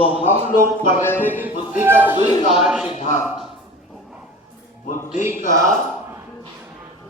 तो हम लोग पढ़ रहे थे कि बुद्धि का द्विकारक सिद्धांत, बुद्धि का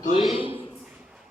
द्विकारक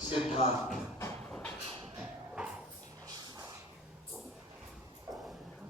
सिद्धांत।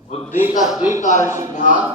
बुद्धि का द्विकारक सिद्धांत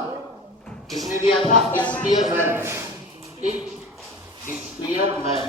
किसने दिया था? स्पीयरमैन। ठीक, स्पीयरमैन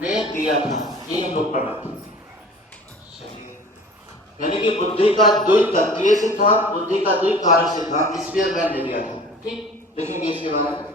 ने दिया था, ये हम लोग पढ़ रहे थे। यानी कि बुद्धि का द्वितत्वीय सिद्धांत, बुद्धि का द्विकारक सिद्धांत स्पीयरमैन ने दिया था। ठीक, देखेंगे इसके बारे में,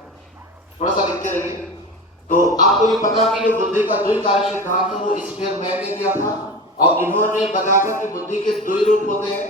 थोड़ा सा लिखते रहिए। तो आपको ये पता कि जो बुद्धि का द्विकारक सिद्धांत है वो स्पीयरमैन ने दिया था, और इन्होंने बताया था कि बुद्धि के दो रूप होते हैं।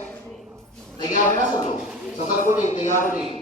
तैयार है ना सब लोग? सतर्क हो जाइए, तैयार हो जाइए।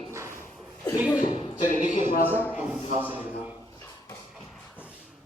ठीक है, चलिए लिखिए थोड़ा सा, हम ध्यान से लिखना।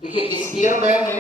देखिए स्पीयरमैन ने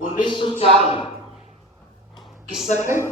1904 में, किस सन में?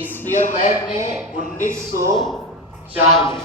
स्पीयरमैन ने 1904 में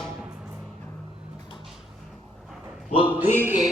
बुद्धि के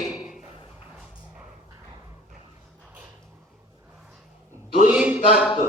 द्वितत्व,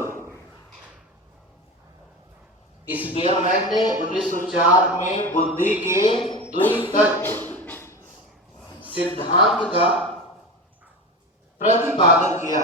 स्पीयरमैन ने 1904 में बुद्धि के द्वितत्व सिद्धांत का प्रतिपादन किया।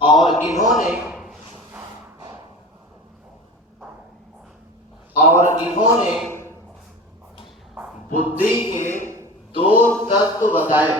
और इन्होंने बुद्धि के दो तत्व बताए।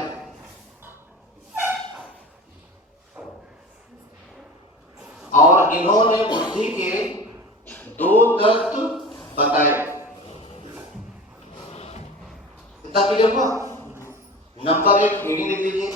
और इन्होंने बुद्धि के दो तत्व बताए। इतना क्लियर हुआ? नंबर 1 हेडिंग लिख लीजिए।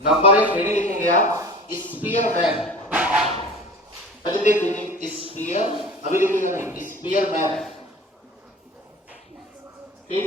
नंबर 1 हेडिंग लिखेंगे आप, स्पीयरमैन। अभी देख लीजिए, स्पीयर, अभी देखिएगा नहीं, स्पीयरमैन। ठीक,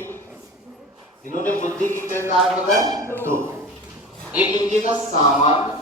इन्होंने बुद्धि की कई कारक बताए, दो। एक लिखिएगा सामान्य,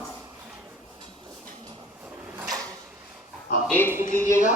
एक लिख लीजिएगा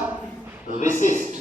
विशिष्ट।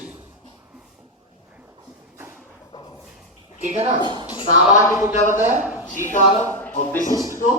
ठीक है ना? सामान्य को क्या बताया? जी कारक, और विशिष्ट को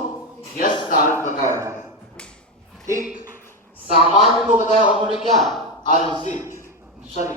यश कारक बताया है। ठीक, सामान्य को बताया उन्होंने क्या? अर्जित, सॉरी,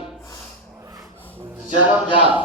जन्मजात,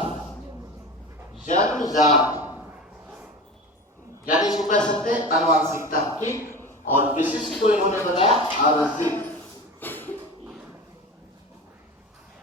यानी इसको कह सकते हैं अनुवांशिकता। ठीक, और विशिष्ट को इन्होंने बताया अर्जित।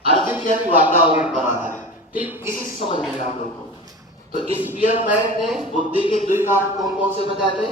अर्जित यानी वातावरण बना है। ठीक, इसी से समझ में आप लोग को। तो स्पीयरमैन ने बुद्धि के द्विकारक कौन कौन से बताए थे?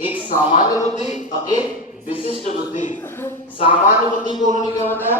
एक सामान्य बुद्धि और एक विशिष्ट बुद्धि। सामान्य बुद्धि को उन्होंने क्या बताया?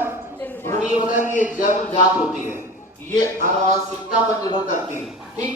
उन्होंने ये बताया कि ये जन्मजात होती है, ये अनुवांशिकता पर निर्भर करती है। ठीक,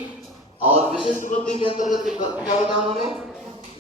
और विशिष्ट बुद्धि के अंतर्गत क्या बताया उन्होंने?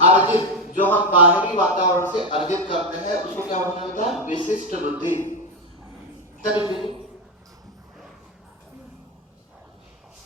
अर्जित, जो हम बाहरी वातावरण से अर्जित करते हैं उसको क्या उन्होंने बताया? विशिष्ट बुद्धि।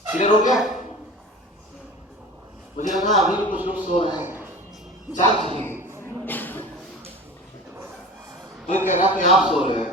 क्लियर हो गया? मुझे लगा अभी भी कुछ लोग सो रहे हैं, जाग जाइए। कोई कह रहा कि आप सो रहे हैं,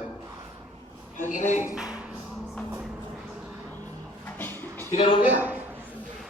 है कि नहीं? क्लियर हो गया?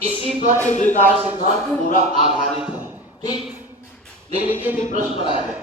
इसी पर द्विकारक सिद्धांत पूरा आधारित है। ठीक, देख लीजिए कि प्रश्न बनाया है।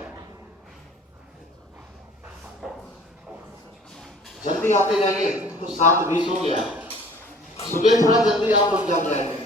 जल्दी आते जाइए, तो 7:20 हो गया। सुबह थोड़ा जल्दी आप लोग जग जाएंगे।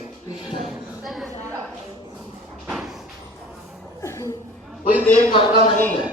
कोई देर करता नहीं है,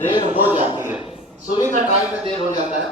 देर हो जाती है। सुबह का टाइम में देर हो जाता है।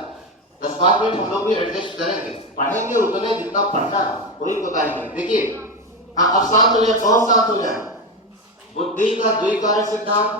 10-5 मिनट हम लोग भी एडजस्ट करेंगे, पढ़ेंगे उतने जितना पढ़ना है, कोई कोताही नहीं। देखिए, अब शांत हो जाए, बहुत शांत हो जाए। बुद्धि का द्विकारक सिद्धांत,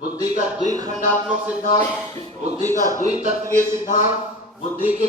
बुद्धि का द्विखंडात्मक सिद्धांत, बुद्धि का द्वितत्वीय सिद्धांत, बुद्धि के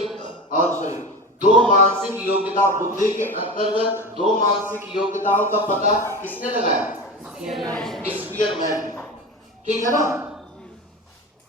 दो मानसिक योग्यता, बुद्धि के अंतर्गत दो मानसिक योग्यताओं का पता किसने लगाया? स्पीयरमैन। ठीक है ना?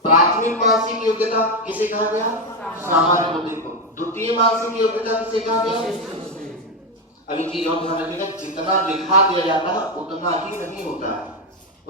प्राथमिक मानसिक योग्यता किसे कहा गया? सामान्य बुद्धि को। द्वितीय मानसिक योग्यता किसे कहा गया? अभी चीज और ध्यान रखिएगा, जितना लिखा दिया जाता है उतना ही नहीं होता है।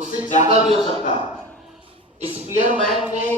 उससे ज्यादा भी हो सकता है। स्पीयरमैन ने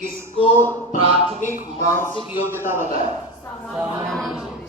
किसको प्राथमिक मानसिक योग्यता बताया?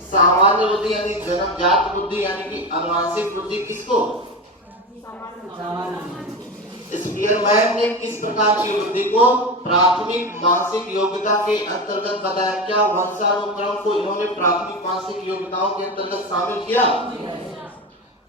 सामान्य बुद्धि यानी जन्मजात बुद्धि यानी कि अनुवांशिक बुद्धि किसको? स्पीयरमैन ने किस प्रकार की बुद्धि को प्राथमिक मानसिक योग्यता के अंतर्गत बताया? क्या वंशानुक्रम को इन्होंने प्राथमिक मानसिक योग्यताओं के अंतर्गत शामिल किया?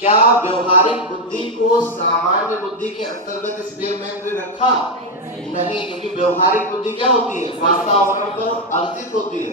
क्या व्यवहारिक बुद्धि को सामान्य बुद्धि के अंतर्गत स्पीयरमैन ने रखा? नहीं, क्योंकि व्यवहारिक बुद्धि क्या होती है? वातावरण पर अर्जित होती है।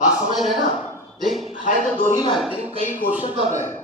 बात समझ रहे ना? देख है तो दो ही लाइन, लेकिन कई क्वेश्चन कर रहे हैं।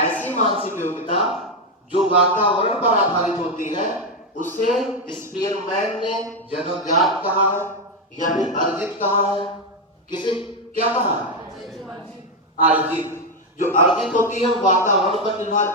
ऐसी मानसिक योग्यता जो वातावरण पर आधारित होती है उसे स्पीयरमैन ने जन्मजात कहा है या फिर अर्जित कहा है? किसे क्या कहा है? अर्जित। जो अर्जित होती है वातावरण पर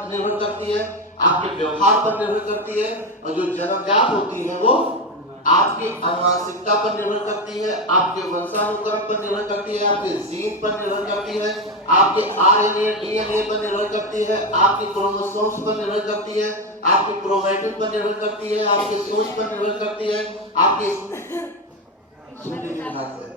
निर्भर करती है, आपके व्यवहार पर निर्भर करती है, और जो जन्मजात होती है वो आपकी आनुवंशिकता पर निर्भर करती है, आपके वंशानुक्रम पर निर्भर करती है, आपके जीन पर निर्भर करती है, आपके आरएनए डीएनए पर निर्भर करती है, आपके क्रोमोसोम्स पर निर्भर करती है, आपके क्रोमैटिन पर निर्भर करती है, आपके सोच पर निर्भर करती है, आपके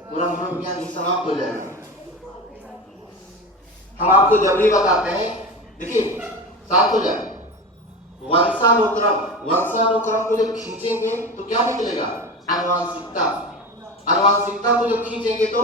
पूरा मनोविज्ञान ही समाप्त हो जाएगा। हम आपको जबरी बताते हैं, देखिए साथ हो जाए। वंशानुक्रम को जब खींचेंगे तो क्या निकलेगा? आनुवंशिकता। आनुवंशिकता को जब खींचेंगे तो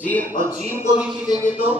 जीन, और जीन को भी खींचेंगे तो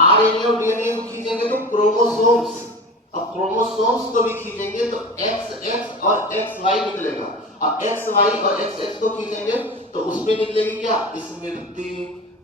आरएनए और डीएनए को खींचेंगे तो क्रोमोसोम्स, और क्रोमोसोम्स को भी खींचेंगे तो XX और XY निकलेगा, और XY और XX को खींचेंगे तो उसमें निकलेगी क्या? स्मृति,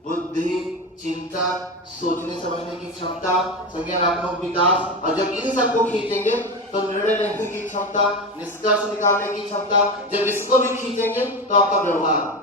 बुद्धि, चिंता, सोचने समझने की क्षमता, संज्ञानात्मक विकास, और जब इन सबको खींचेंगे तो निर्णय लेने की क्षमता, निष्कर्ष निकालने की क्षमता, जब इसको भी खींचेंगे तो आपका व्यवहार।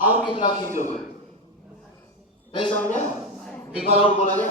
और कितना खींचोगे? नहीं समझ में? एक बार और बोला जाए।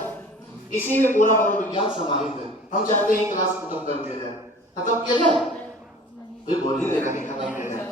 इसी में पूरा मनोविज्ञान समाहित है। हम चाहते हैं क्लास खत्म कर दिया जाए। खत्म किया जाए? कोई बोल ही देगा नहीं खत्म किया जाए।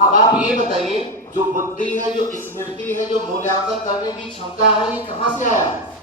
अब आप ये बताइए, जो बुद्धि है, जो स्मृति है, जो मूल्यांकन करने की क्षमता है, ये कहां से आया है?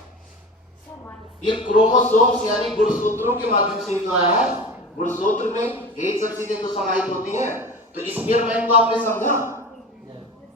ये क्रोमोसोम्स यानी गुणसूत्रों के माध्यम से ही आया है। गुणसूत्र में यही सब चीजें तो समाहित होती हैं। तो स्पीयरमैन को आपने समझा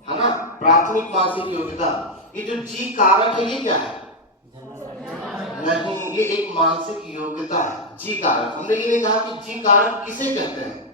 है ना? प्राथमिक मानसिक योग्यता, ये जो जी कारक है ये क्या है? नहीं, ये एक मानसिक योग्यता है। जी कारक, हमने ये नहीं कहा कि जी कारक किसे कहते हैं।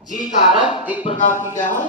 जी कारक एक प्रकार की क्या है?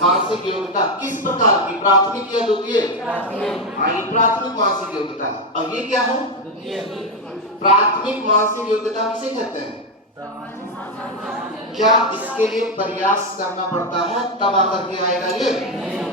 मानसिक योग्यता। किस प्रकार की? प्राथमिक या द्वितीय? हाँ, ये प्राथमिक मानसिक योग्यता है। और ये क्या है? प्राथमिक मानसिक योग्यता किसे कहते हैं? क्या इसके लिए प्रयास करना पड़ता है तब आकर के आएगा? ये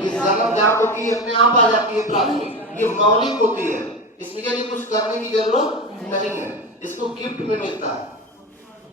जन्मजात होती है, अपने आप आ जाती है प्राथमिक, ये मौलिक होती है, इसमें लिए कुछ करने की जरूरत नहीं है, इसको गिफ्ट में मिलता है।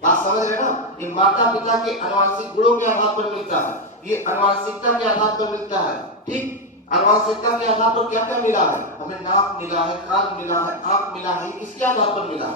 बात समझ रहे ना? ये माता पिता के आनुवंशिक गुणों के आधार पर मिलता है, ये आनुवंशिकता के आधार पर मिलता है। ठीक, आनुवंशिकता के आधार पर क्या क्या मिला है? हमें नाक मिला है, कान मिला है, आंख मिला है। किसके आधार पर मिला है?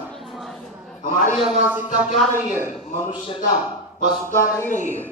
हमारी आनुवंशिकता क्या रही है? मनुष्यता, पशुता नहीं रही है।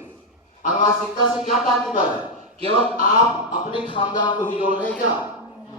आनुवंशिकता से क्या तात्पर्य है? केवल आप अपने खानदान को ही जोड़ रहे हैं क्या?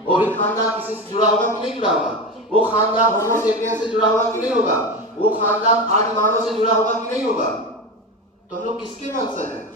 वो भी खानदान किसी से जुड़ा होगा कि नहीं जुड़ा होगा? वो खानदान होमो सेपियंस से जुड़ा होगा कि नहीं होगा? वो खानदान आदि मानव से जुड़ा होगा कि नहीं होगा? तो हम लोग किसके वंशज हैं?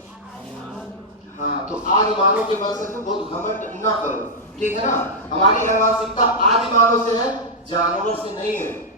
हाँ, तो आदि मानव के वंशज में बहुत घमंड ना करो, ठीक है ना? हमारी आनुवंशिकता आदि मानव से है, जानवर से नहीं है।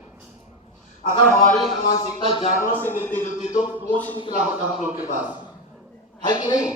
अगर हमारी आनुवंशिकता जानवर से मिलती जुलती तो पूंछ निकला होता हम लोग के पास, है कि नहीं?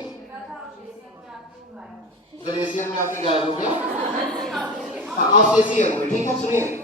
ग्लेशियर में आके गायब हो गया, ऑस्ट्रेशियन में। ठीक है, सुनिए,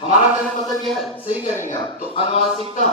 हमारा कहने का मतलब ये है, सही करेंगे आप। तो आनुवंशिकता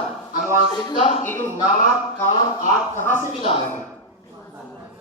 ये जो नाक, कान, आंख कहां से मिला है?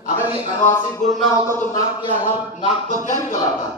अगर ये आनुवंशिक गुण ना होता तो नाक के आधार, नाक पर क्या निकल आता?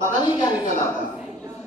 पता नहीं क्या निकल आता।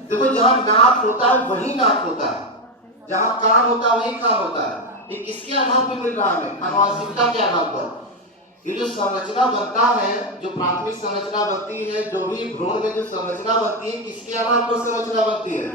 देखो, जहाँ नाक होता है वही नाक होता है, जहाँ कान होता है वही कान होता है। ये किसके आधार पर मिल रहा है? आनुवंशिकता के आधार पर। ये जो संरचना बनता है, जो प्राथमिक संरचना बनती है, जो भी भ्रूण में जो संरचना बनती है, किसके आधार पर संरचना बनती है?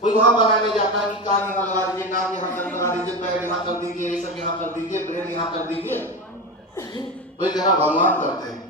कोई वहां बनाने जाता है कि कान यहाँ लगा दीजिए, नाक यहाँ लगा दीजिए, पैर यहाँ कर दीजिए, ये सब यहाँ कर दीजिए, ब्रेन यहाँ कर दीजिए। कोई कहा भगवान करते हैं,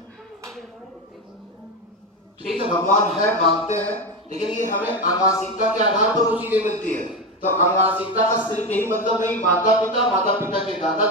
ठीक है, भगवान है, मानते हैं, लेकिन ये हमें आनुवांशिकता के आधार पर वो चीजें मिलती है। तो आनुवांशिकता का सिर्फ यही मतलब नहीं माता पिता के दादा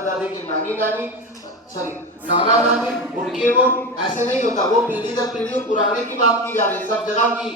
दादी के नानी नानी सॉरी नाना नानी उनके वो ऐसे नहीं होता, वो पीढ़ी दर पीढ़ी पुराने की बात की जा रही है, सब जगह की।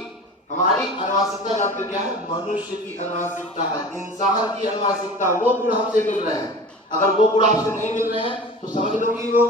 हमारी आनुवांशिकता जानते क्या है? मनुष्य की आनुवांशिकता है, इंसान की आनुवांशिकता। वो गुण हमसे मिल रहे हैं। अगर वो गुण आपसे नहीं मिल रहे हैं तो समझ लो कि वो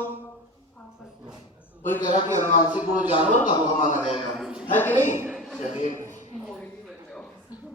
कोई कह रहा कि आनुवांशिक गुण जानवर का होगा माना जाएगा, है कि नहीं? चलिए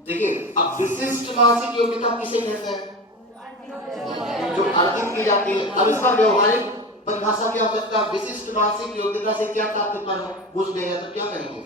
देखिए, अब विशिष्ट मानसिक योग्यता किसे कहते हैं? जो अर्जित की जाती है। अब इसका व्यवहारिक परिभाषा क्या हो सकता है? विशिष्ट मानसिक योग्यता से क्या तात्पर्य है? पूछ लेगा तो क्या करेंगे?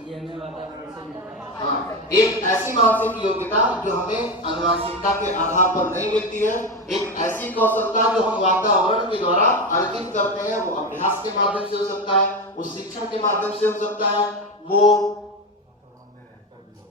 हाँ, एक ऐसी मानसिक योग्यता जो हमें आनुवांशिकता के आधार पर नहीं मिलती है, एक ऐसी कौशलता जो हम वातावरण के द्वारा अर्जित करते हैं। वो अभ्यास के माध्यम से हो सकता है, वो शिक्षण के माध्यम से हो सकता है, वो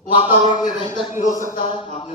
वातावरण में रहकर भी हो सकता है। आपने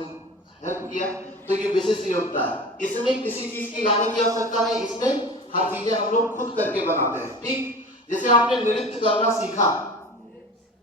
हेल्प किया तो ये विशिष्ट योग्यता है। इसमें किसी चीज की लाने की आवश्यकता नहीं, इसमें हर चीजें हम लोग खुद करके बनाते हैं। ठीक जैसे आपने नृत्य करना सीखा,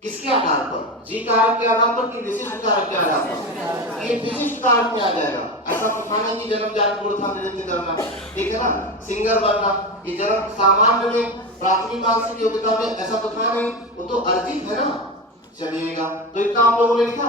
किसके आधार पर? जी कारक के आधार पर कि विशिष्ट कारक के आधार पर? ये विशिष्ट कारक में आ जाएगा। ऐसा तो था नहीं कि जन्मजात गुण था नृत्य करना, ठीक है ना, सिंगर बनना। ये जन्म सामान्य में प्राथमिक मानसिक योग्यता में ऐसा तो था नहीं, वो तो अर्जित है ना। चलिएगा, तो इतना आप लोगों ने लिखा,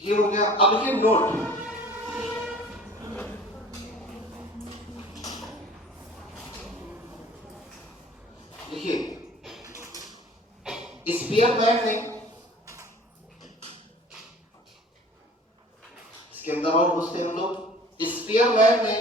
ये हो गया। अब ये नोट, देखिए स्पीयरमैन ने, इसके अंदर और घुसते हम लोग। स्पीयरमैन ने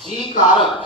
जी कारक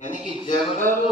यानी कि जनरल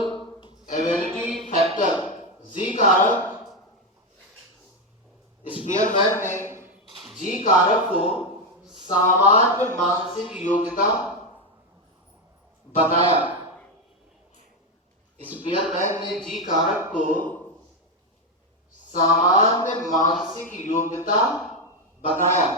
एबिलिटी फैक्टर जी कारक, स्पीयरमैन ने जी कारक को सामान्य मानसिक योग्यता बताया। स्पीयरमैन ने जी कारक को सामान्य मानसिक योग्यता बताया,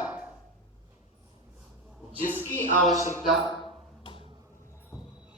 जिसकी आवश्यकता,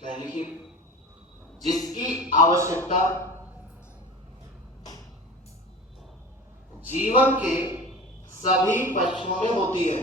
क्या लिखी? जिसकी आवश्यकता जीवन के सभी पक्षों में होती है।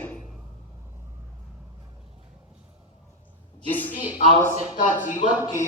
जिसकी आवश्यकता जीवन के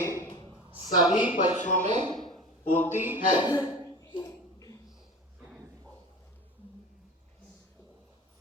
सभी पक्षों में होती है।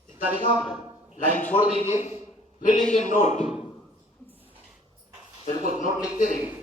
इतना लिखा आपने, लाइन छोड़ दीजिए, फिर लिखिए नोट। बिल्कुल नोट लिखते रहिए।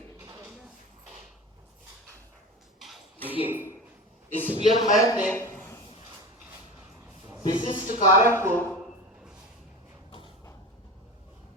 देखिए, स्पीयरमैन ने विशिष्ट कारक को,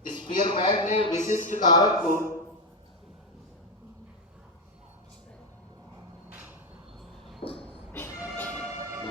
स्पीयरमैन ने विशिष्ट कारक को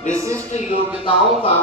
विशिष्ट योग्यताओं का,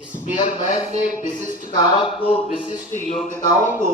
स्पीयरमैन ने विशिष्ट कारक को विशिष्ट योग्यताओं को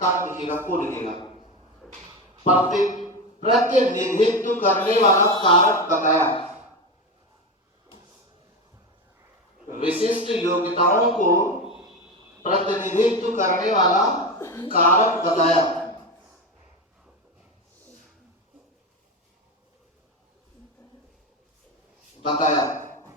लिखिएगा, को लिखिएगा, प्रतिनिधित्व करने वाला कारक बताया। विशिष्ट योग्यताओं को प्रतिनिधित्व करने वाला कारक बताया।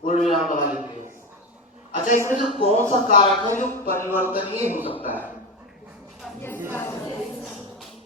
पूर्ण विराम लगा लीजिए। अच्छा, इसमें जो कौन सा कारक है जो परिवर्तनीय हो सकता है?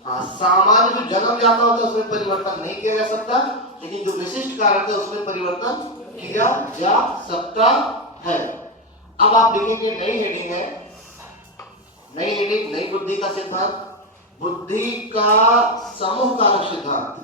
हाँ, सामान्य जो जन्म जाता होता है उसमें परिवर्तन नहीं किया जा सकता, लेकिन जो विशिष्ट कारक है उसमें परिवर्तन किया जा सकता है। अब आप देखेंगे नई हेडिंग है, नई हेडिंग, नई बुद्धि का सिद्धांत, बुद्धि का समूह कारक सिद्धांत,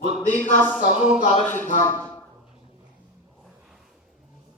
बुद्धि का समूह कारक सिद्धांत।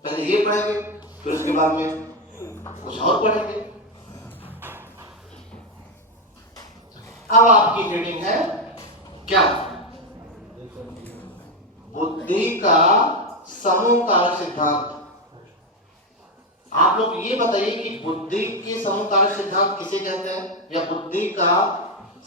पहले ये पढ़ेंगे, फिर उसके बाद में कुछ और पढ़ेंगे। अब आपकी हेडिंग है क्या? बुद्धि का समूह कारक सिद्धांत। आप लोग ये बताइए कि बुद्धि के समूह कारक सिद्धांत किसे कहते हैं, या बुद्धि का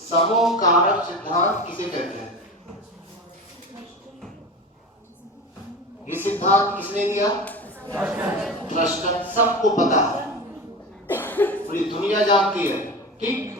समूह कारक सिद्धांत किसे कहते हैं? ये सिद्धांत किसने दिया? ट्रस्टर। सबको पता है पूरी दुनिया जानती है। ठीक,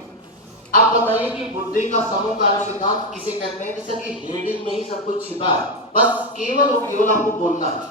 अब बताइए कि बुद्धि का समूह कार्य सिद्धांत किसे कहते हैं? जैसे कि हेडिंग में ही सब कुछ छिपा है, बस केवल और केवल आपको बोलना है।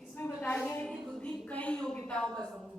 इसमें बताया गया है कि बुद्धि कई योग्यताओं का समूह।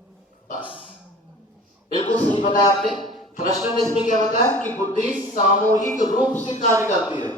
बस बिल्कुल सही बताया आपने। प्रश्न में इसमें क्या बताया कि बुद्धि सामूहिक रूप से कार्य करती है।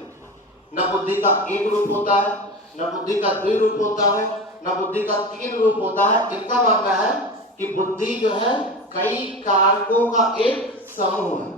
न बुद्धि का एक रूप होता है, न बुद्धि का द्वि रूप होता है, न बुद्धि का तीन रूप होता है। इनका मानना है कि बुद्धि जो है कई कारकों का एक समूह है।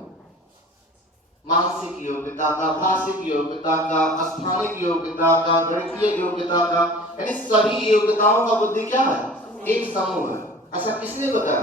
मानसिक योग्यता का, भाषिक योग्यता का, स्थानिक योग्यता का, गणितीय योग्यता का, यानी सभी योग्यताओं का बुद्धि क्या है? एक समूह है। ऐसा किसने बताया?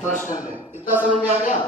प्रश्न में। इतना समझ में आ गया?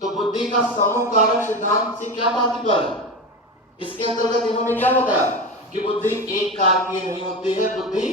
तो बुद्धि का समूह कारक सिद्धांत से क्या तात्पर्य है? इसके अंतर्गत इन्होंने क्या बताया कि बुद्धि एक कारकीय नहीं होती है, बुद्धि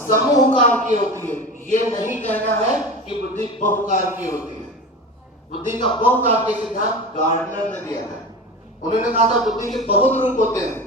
समूह कारकीय होती है। ये नहीं कहना है कि बुद्धि बहुकारकीय होती है। बुद्धि का बहुकारकीय सिद्धांत गार्डनर ने दिया है। उन्होंने कहा था बुद्धि के बहुत रूप होते हैं।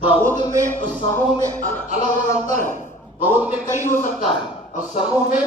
बहुत में और समूह में अलग अलग अंतर है। बहुत में कई हो सकता है और समूह में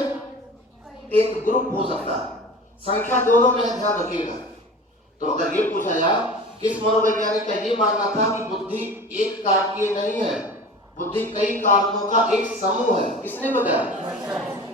एक ग्रुप हो सकता है। संख्या दोनों में ध्यान रखिएगा। तो अगर ये पूछा जाए किस मनोवैज्ञानिक का ये मानना था कि बुद्धि एक कारकीय नहीं है, बुद्धि कई कारकों का एक समूह है, किसने बताया?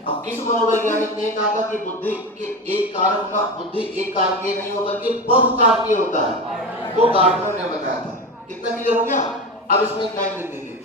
अब किस मनोवैज्ञानिक ने कहा था कि बुद्धि के एक कारक का बुद्धि एक कारकीय नहीं होकर के बहुकारकीय होता है? वो गार्डनर ने बताया था। कितना क्लियर हो गया? अब इसमें एक लाइन लिख दीजिए।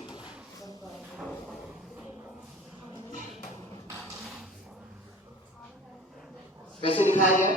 कैसे दिखाया जाए?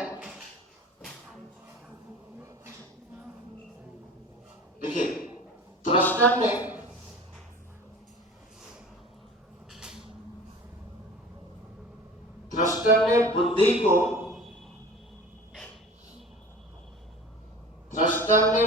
देखिए, थ्रस्टर ने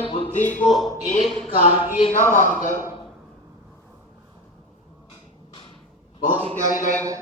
बुद्धि को एक कारकीय ना मानकर, बहुत ही प्यारी लाइन है,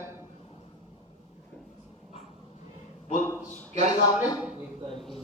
क्या लिखा आपने?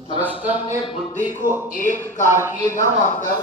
थ्रस्टर ने बुद्धि को एक कारकीय ना मानकर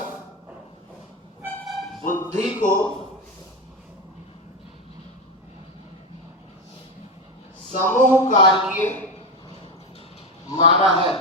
बुद्धि को समूह कारकीय माना है।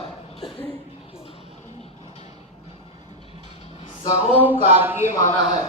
समूह कारकीय माना है।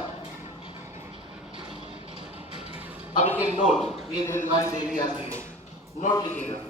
अब लिखिए नोट, ये लाइन दे जाती है, नोट लिखिएगा।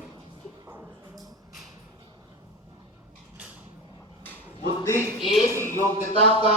बुद्धि एक योग्यता का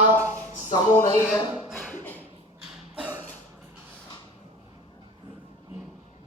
समूह नहीं है।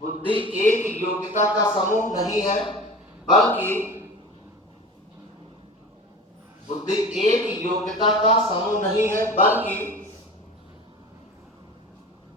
बुद्धि एक योग्यता का समूह नहीं है, बल्कि बुद्धि एक योग्यता का समूह नहीं है, बल्कि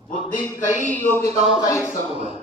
बुद्धि कई योग्यताओं का एक समूह है।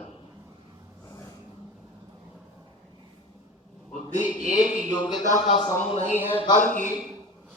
बुद्धि एक योग्यता का समूह नहीं है, बल्कि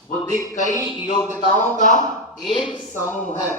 बुद्धि कई योग्यताओं का एक समूह है।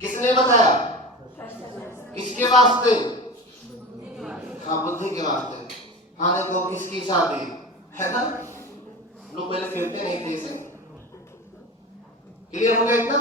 किसने बताया? किसके वास्ते? हाँ, बुद्धि के वास्ते। हाँ, देखो किसकी शादी है ना? लोग पहले खेलते नहीं थे इसे। क्लियर हो गया इतना?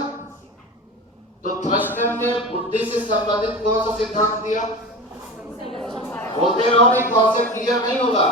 तो थ्रस्टर ने बुद्धि से संबंधित कौन सा सिद्धांत दिया? बोलते रहो, नहीं कॉन्सेप्ट क्लियर नहीं होगा।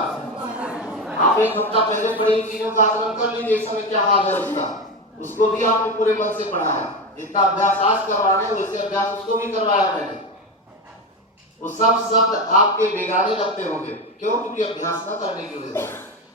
आप एक हफ्ता पहले पढ़ी चीजों का आकलन कर लीजिए, इस समय क्या हाल है उसका। उसको भी आपने पूरे मन से पढ़ा है। जितना अभ्यास आज करवाने वैसे अभ्यास उसको भी करवाया मैंने। वो सब शब्द आपके बेगाने लगते होंगे। क्यों? क्योंकि अभ्यास न करने की वजह से।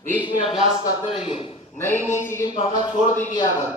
बीच में अभ्यास करते रहिए। नई नई चीजें पढ़ना छोड़ दीजिए। आदत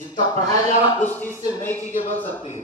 जितना पढ़ाया जा रहा उस चीज से नई चीजें बन सकती है।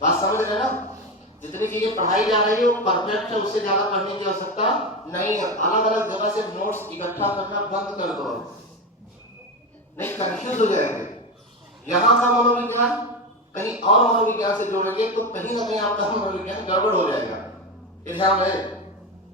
बात समझ रहे ना? जितनी चीजें पढ़ाई जा रही है वो परफेक्ट है, उससे ज्यादा पढ़ने की आवश्यकता नहीं है। अलग अलग जगह से नोट्स इकट्ठा करना बंद कर दो, नहीं कंफ्यूज हो जाएंगे। यहाँ का मनोविज्ञान कहीं और मनोविज्ञान से जोड़ेंगे तो कहीं ना कहीं आपका मनोविज्ञान गड़बड़ हो जाएगा। ध्यान रहे,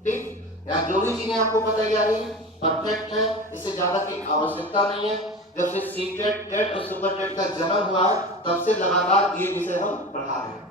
ठीक? यहाँ जो भी चीजें आपको बताई जा रही है परफेक्ट है, इससे ज्यादा की आवश्यकता नहीं है। जब से सीटेट, टेट और सुपर टेट का जन्म हुआ है तब से लगातार ये विषय हम पढ़ा रहे हैं।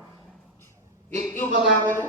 ये क्यों बताया मैंने?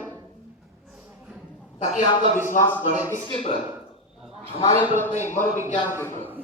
ताकि आपका विश्वास बढ़े। किसके प्रति? हमारे प्रति नहीं, मनोविज्ञान के प्रति।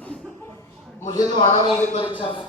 मुझे तो आना नहीं है परीक्षा में।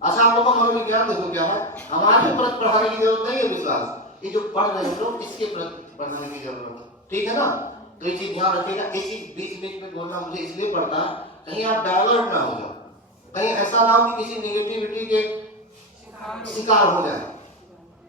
अच्छा, आप लोगों का मनोविज्ञान देखो क्या है। हमारे प्रति पढ़ाने की जरूरत नहीं है विश्वास। ये जो पढ़ रहे हैं लोग इसके प्रति पढ़ने की जरूरत है, ठीक है ना। तो ये चीज ध्यान रखिएगा। इसी बीच बीच में बोलना मुझे इसलिए पड़ता है कहीं आप डाइवर्ट ना हो जाओ, कहीं ऐसा ना हो कि किसी निगेटिविटी के शिकार हो जाए।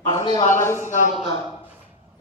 पढ़ने वाला ही शिकार होता है।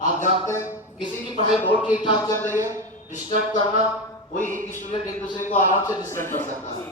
आप जानते हैं किसी की पढ़ाई बहुत ठीक ठाक चल रही है, डिस्टर्ब करना, कोई एक स्टूडेंट एक दूसरे को आराम से डिस्टर्ब कर सकता है,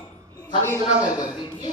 खाली इतना कह करके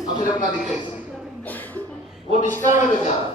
और फिर अपना दिखे, वो डिस्टर्ब है बेचारा।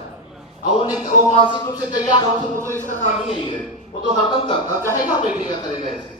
और वो मानसिक रूप से तैयार हो तो इसका काम ही यही है, वो तो हरदम करता चाहेगा बैठेगा करेगा ऐसे।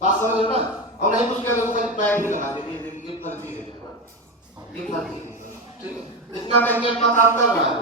बात समझ रहे ना। और नहीं कुछ कहते तो खाली पैर ही लगा देंगे, ये फर्जी है, ये फर्जी है, ठीक है। इतना कह के अपना काम कर रहा है।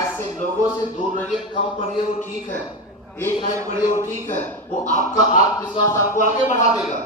ऐसे लोगों से दूर रहिए। कम पढ़िए वो ठीक है, एक लाइन पढ़िए वो ठीक है, वो आपका आत्मविश्वास आपको आगे बढ़ा देगा।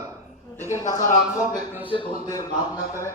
लेकिन नकारात्मक व्यक्तियों से बहुत देर बात ना करें।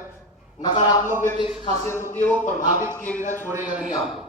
नकारात्मक व्यक्ति की खासियत होती है वो प्रभावित किए बिना छोड़ेगा नहीं आपको।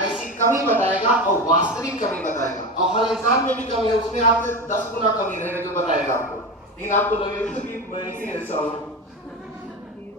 ऐसी कमी बताएगा और वास्तविक कमी बताएगा, और हर इंसान में भी कमी है, उसमें आपसे 10 गुना कमी रहेगा जो बताएगा आपको, लेकिन आपको लगेगा कि मैं ही ऐसा हूं,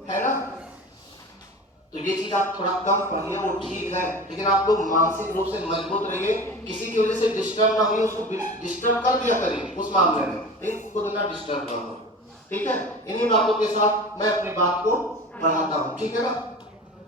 है ना। तो ये चीज आप थोड़ा कम पढ़िए वो ठीक है, लेकिन आप लोग मानसिक रूप से मजबूत रहिए। किसी की वजह से डिस्टर्ब ना हुई, उसको डिस्टर्ब कर दिया करिए उस मामले में, लेकिन खुद ना डिस्टर्ब ना हो, ठीक है। इन्हीं बातों के साथ मैं अपनी बात को बढ़ाता हूँ, ठीक है ना।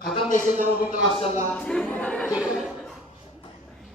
खत्म कैसे करोगे, क्लास चल रहा है, ठीक है।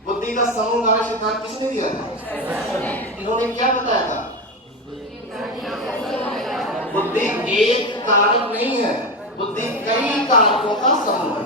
बुद्धि का समूह कार्य सिद्धांत किसने दिया था? इन्होंने क्या बताया था? बुद्धि एक कारक नहीं है, बुद्धि कई कारकों का समूह है।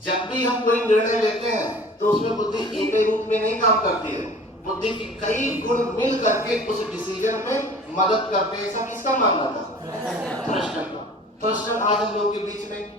जब भी हम कोई निर्णय लेते हैं तो उसमें बुद्धि एक ही रूप में नहीं काम करती है, बुद्धि की कई गुण मिल करके उस डिसीजन में मदद करते हैं। ऐसा किसका मानना था? थ्रस्टन का। थ्रस्टन आज हम लोग के बीच में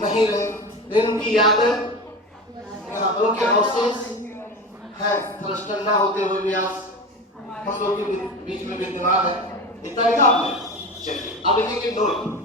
नहीं रहे, लेकिन उनकी यादें हम लोग के अवशेष है। थ्रस्टन ना होते हुए भी आज हम लोग के बीच में विद्यमान है। इतना लिखा आपने। चलिए अब लिखेंगे नोट।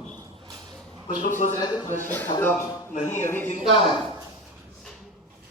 कुछ लोग सोच रहे थे थ्रस्टन खत्म नहीं, अभी जिंदा है।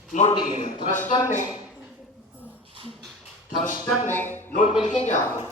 नोट लिखेंगे। थ्रस्टन ने नोट में लिखेंगे आप लोग,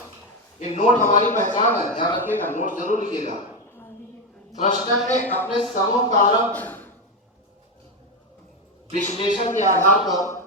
ये नोट हमारी पहचान है, ध्यान रखिएगा, नोट जरूर लिखिएगा। थ्रस्टन ने अपने समूह कारक विश्लेषण के आधार पर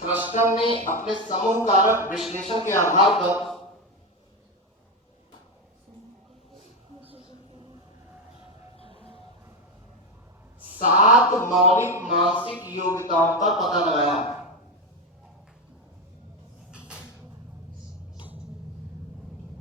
थ्रस्टन ने अपने समूह कारक विश्लेषण के आधार पर सात मौलिक मानसिक योग्यताओं का पता लगाया।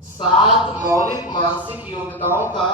सात मौलिक मानसिक योग्यताओं का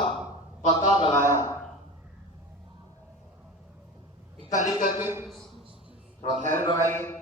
पता लगाया। इतना लिख करके थोड़ा धैर्य बनाइए।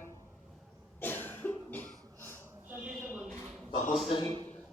बहुत सही।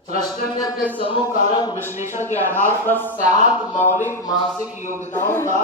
थ्रस्टन ने अपने समूह कारक विश्लेषण के आधार पर सात मौलिक मानसिक योग्यताओं का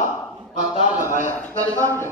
पता लगाया। कितना लिखा आपने?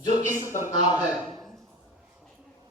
जो इस प्रकार है,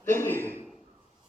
देख लीजिए।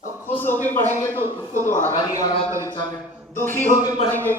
अब खुश होकर पढ़ेंगे तो उसको तो आना ही आना परीक्षा में, दुखी होकर पढ़ेंगे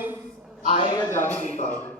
आएगा जा ही नहीं पाओगे।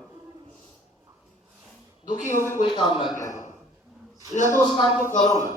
दुखी होकर कोई काम ना करो, या तो उस काम को करो ना।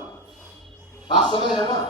बात समझ रहे ना।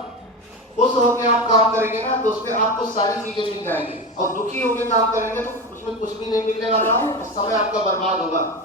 खुश होकर आप काम करेंगे ना तो उसमें आपको सारी चीजें मिल जाएंगी, और दुखी होकर काम करेंगे तो उसमें कुछ भी नहीं मिलने वाला हो, समय आपका बर्बाद होगा।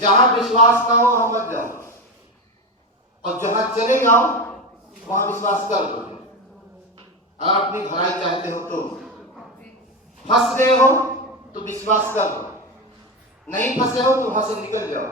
जहां विश्वास ना हो वहां मत जाओ, और जहां चले जाओ वहां विश्वास कर लो। अगर अपनी भलाई चाहते हो तो फंस गए हो तो विश्वास कर लो, नहीं फंसे हो तो वहां से निकल जाओ।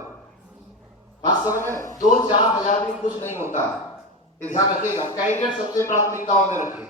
बात समझ में? 2-4 हजार में कुछ नहीं होता है, ध्यान रखिएगा। कैरियर सबसे प्राथमिकताओं में रखिए।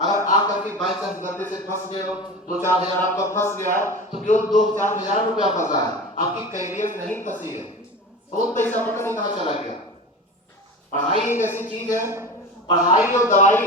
अगर आकर के बाई चांस गलती से फंस गए हो, 2-4 हजार आपका फंस गया है तो केवल 2-4 हजार रुपया फंसा है, आपकी कैरियर नहीं फंसी है। बहुत पैसा पता नहीं कहां चला गया। पढ़ाई एक ऐसी चीज है, पढ़ाई और दवाई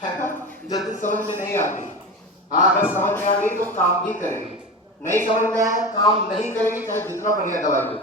है ना, जल्दी समझ में नहीं आती। हाँ, अगर समझ में आ गई तो काम भी करेगी, नहीं समझ में आया काम नहीं करेगी, चाहे जितना बढ़िया दवा दे।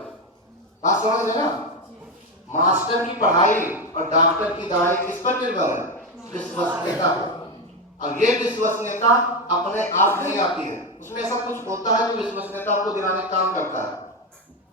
बात समझ रहे ना। मास्टर की पढ़ाई और डॉक्टर की दवाई किस पर निर्भर है? विश्वसनीयता पर। और ये विश्वसनीयता अपने आप नहीं आती है, उसमें ऐसा कुछ होता है जो विश्वसनीयता आपको दिलाने का काम करता है,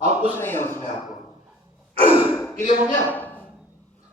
और कुछ नहीं है उसमें आपको। क्लियर हो गया?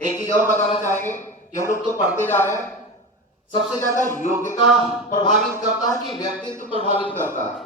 एक चीज और बताना चाहेंगे कि हम लोग तो पढ़ते जा रहे हैं, सबसे ज्यादा योग्यता प्रभावित करता है कि व्यक्तित्व प्रभावित करता है?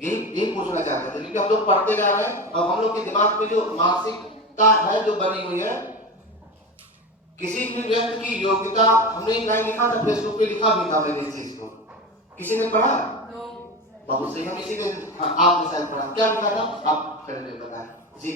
यही पूछना चाहते थे, क्योंकि हम लोग पढ़ते जा रहे हैं और हम लोग के दिमाग में जो मानसिकता है जो बनी हुई है, किसी भी व्यक्ति की योग्यता, हमने एक लाइन लिखा था फेसबुक पे, लिखा भी था मैंने इस चीज को, किसी ने पढ़ा? बहुत सही, हम इसी दिन आपने शायद पढ़ा। क्या लिखा था आप पहले बताएं जी,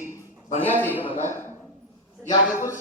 बढ़िया चीज बताएं, याद है कुछ?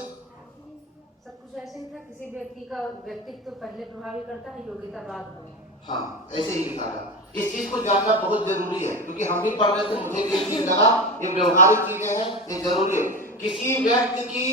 सब कुछ ऐसे ही था, किसी व्यक्ति का व्यक्तित्व पहले प्रभावित करता है, योग्यता बाद में। हाँ, ऐसे ही लिखा था। इस चीज को जानना बहुत जरूरी है, क्योंकि हम भी पढ़ रहे थे, मुझे भी ये चीज लगा, ये व्यवहारिक चीजें हैं, ये जरूरी है। किसी व्यक्ति की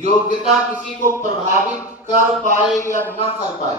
योग्यता किसी को प्रभावित कर पाए या ना कर पाए,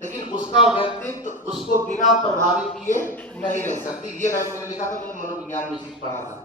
लेकिन उसका व्यक्तित्व उसको बिना प्रभावित किए नहीं रह सकती। ये लाइन मैंने लिखा था, मैंने मनोविज्ञान में चीज पढ़ा था।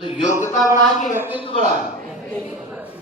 तो योग्यता बड़ा है कि व्यक्तित्व बड़ा है?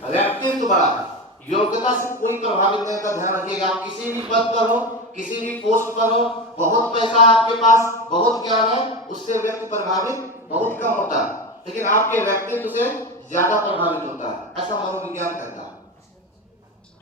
व्यक्तित्व बड़ा है। योग्यता से कोई प्रभावित नहीं का ध्यान रखिएगा। आप किसी भी पद पर हो, किसी भी पोस्ट पर हो, बहुत पैसा है आपके पास, बहुत ज्ञान है, उससे व्यक्ति प्रभावित बहुत कम होता है, लेकिन आपके व्यक्तित्व से ज्यादा प्रभावित होता है, ऐसा मनोविज्ञान कहता है।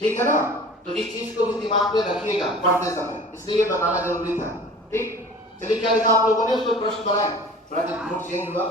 ठीक है ना? तो इस चीज को भी दिमाग में रखिएगा पढ़ते समय, इसलिए ये बताना जरूरी था। ठीक, चलिए क्या लिखा आप लोगों ने, उसको प्रश्न बनाए, थोड़ा मूड चेंज हुआ।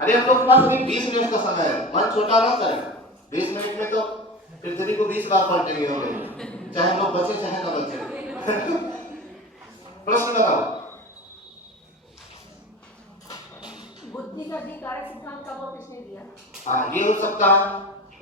अरे हम लोग के पास अभी 20 मिनट का समय है, मन छोटा ना करें। 20 मिनट में तो पृथ्वी को 20 बार पलटेंगे हम लोग, चाहे हम लोग बचे चाहे ना बचे। प्रश्न बनाओ। बुद्धि का अधिकारक सिद्धांत कब और किसने दिया? हाँ, ये हो सकता है।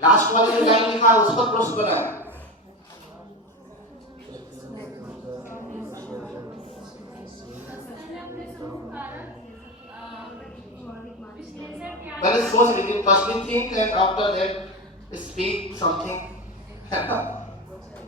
लास्ट वाली जो लाइन लिखा है उस पर प्रश्न बनाए। पहले सोच लीजिए, first think and after that speak something.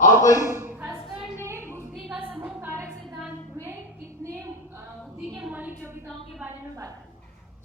और कोई? हस्कर ने बुद्धि का समूह कारक सिद्धांत में कितने बुद्धि के मौलिक योग्यताओं के बारे में बात की?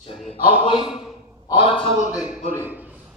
चलिए, और कोई? और अच्छा बोले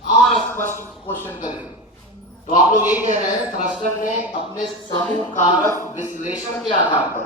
और स्पष्ट क्वेश्चन करें। तो आप लोग ये कह रहे हैं थ्रस्टर ने अपने समूह कारक विश्लेषण के आधार पर,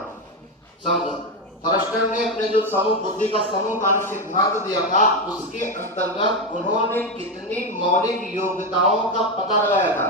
थ्रस्टर ने अपने जो समूह बुद्धि का समूह कारक सिद्धांत दिया था, उसके अंतर्गत उन्होंने कितनी मौलिक योग्यताओं का पता लगाया था?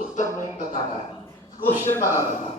उत्तर नहीं बताना है, क्वेश्चन बनाना था।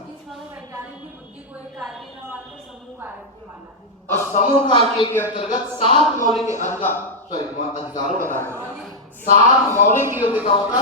और समूह कार्य के अंतर्गत 7 मौलिक अधिकारों बताया, 7 मौलिक योग्यताओं का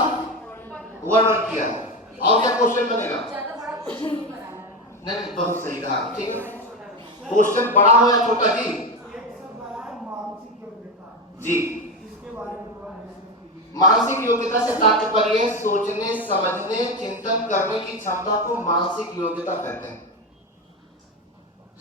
वर्णन किया है। और क्या क्वेश्चन बनेगा? नहीं, बहुत सही कहा। ठीक है, क्वेश्चन बड़ा हो या छोटा जी? जी, मानसिक योग्यता से तात्पर्य सोचने, समझने, चिंतन करने की क्षमता को मानसिक योग्यता कहते हैं।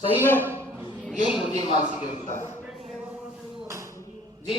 सही है, यही होती है मानसिक योग्यता जी।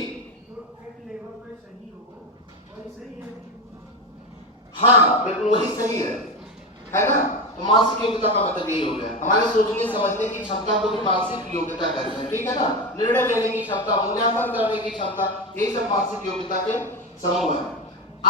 हाँ, बिल्कुल वही सही है ना? तो मानसिक योग्यता का मतलब यही हो गया, हमारे सोचने समझने की क्षमता को भी मानसिक योग्यता कहते हैं। ठीक है ना? निर्णय लेने की क्षमता, मूल्यांकन करने की क्षमता, यही सब मानसिक योग्यता के समूह है।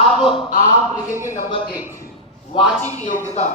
अब आप लिखेंगे नंबर 1, वाचिक योग्यता।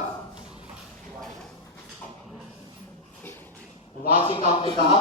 वाचिक आपने कहा,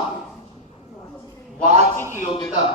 वाचिक योग्यता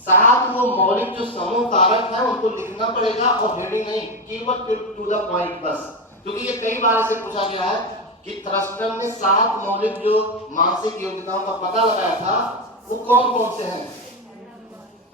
7 वो मौलिक जो समूह कारक है उनको लिखना पड़ेगा, और हेडिंग नहीं, कीवर्ड टू द पॉइंट बस, क्योंकि ये कई बार ऐसे पूछा गया है कि थ्रस्टर ने 7 मौलिक जो मानसिक योग्यताओं का पता लगाया था वो कौन कौन से हैं।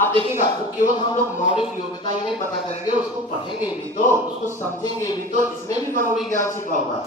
अब देखिएगा, वो केवल हम लोग मौलिक योग्यता ही नहीं पता करेंगे, उसको पढ़ेंगे भी तो, उसको समझेंगे भी तो, इसमें भी मनोविज्ञान सीखा होगा।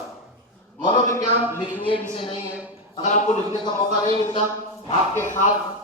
मनोविज्ञान लिखने विषय नहीं है। अगर आपको लिखने का मौका नहीं मिलता, आपके हाथ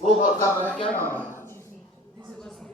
वो कर रहे हैं, क्या नाम है,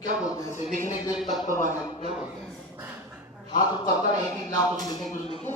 क्या बोलते हैं, लिखने के लिए तत्पर वाले क्या बोलते हैं, हाथ वो करता नहीं कि ना कुछ लिखे कुछ लिखे,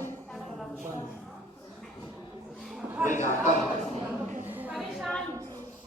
नहीं जानता है,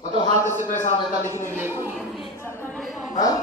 मतलब हाथ से परेशान रहता लिखने के लिए। हाँ,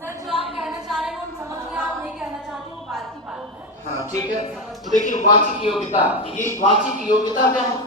सर जो आप कहना चाह रहे हैं वो हम समझ गए, आप नहीं कहना चाहते वो बात की बात है। हाँ ठीक है। तो देखिए वाचिक योग्यता, ये वाचिक योग्यता क्या है?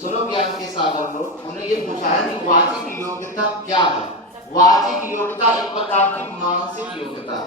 सुनो ज्ञान के सागर लोग, हमने ये पूछा है कि वाचिक योग्यता क्या है। वाचिक योग्यता एक प्रकार की मानसिक योग्यता है।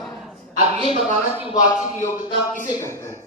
अब ये बताना कि वाचिक योग्यता किसे कहते हैं?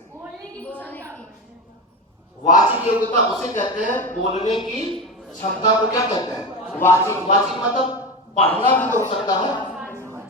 वाचिक योग्यता उसे कहते हैं बोलने की क्षमता को क्या कहते हैं? वाचिक, वाचिक मतलब पढ़ना भी तो हो सकता है,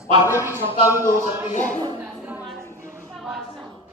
पढ़ने की क्षमता भी तो हो सकती है।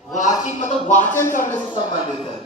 वाचिक मतलब वाचन करने से संबंधित है,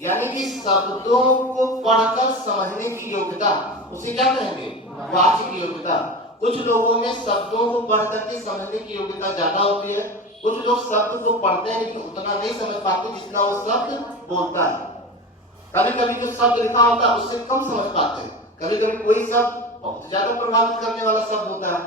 यानी कि शब्दों को पढ़कर समझने की योग्यता, उसे क्या कहेंगे? वाचिक योग्यता। कुछ लोगों में शब्दों को पढ़ करके समझने की योग्यता ज्यादा होती है, कुछ लोग शब्द को पढ़ते हैं लेकिन उतना नहीं समझ पाते जितना वो शब्द बोलता है। कभी कभी जो शब्द लिखा होता है उससे कम समझ पाते हैं, कभी कभी कोई शब्द बहुत ज्यादा प्रभावित करने वाला शब्द होता है।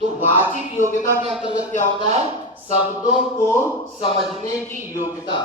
तो वाचिक योग्यता के अंतर्गत क्या होता है? शब्दों को समझने की योग्यता।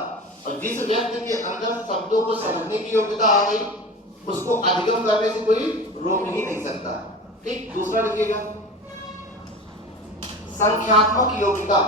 और जिस व्यक्ति के अंदर शब्दों को समझने की योग्यता आ गई, उसको अधिगम करने से कोई रोक ही नहीं सकता। ठीक, दूसरा लिखिएगा, संख्यात्मक योग्यता।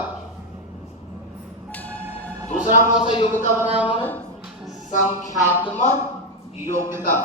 दूसरा कौन सा योग्यता बनाया उन्होंने? संख्यात्मक योग्यता।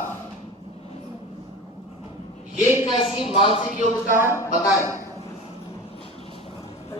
ये कैसी मानसिक योग्यता है बताएं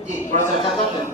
जी, थोड़ा चर्चा कर लें।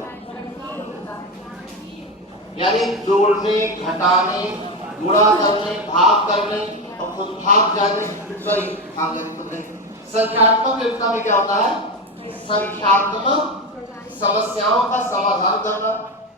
यानी जोड़ने, घटाने, गुणा करने, भाग करने और खुद भाग जाने, संख्यात्मक योग्यता में क्या होता है? संख्यात्मक समस्याओं का समाधान करना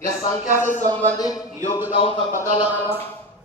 या संख्या से संबंधित योग्यताओं का पता लगाना,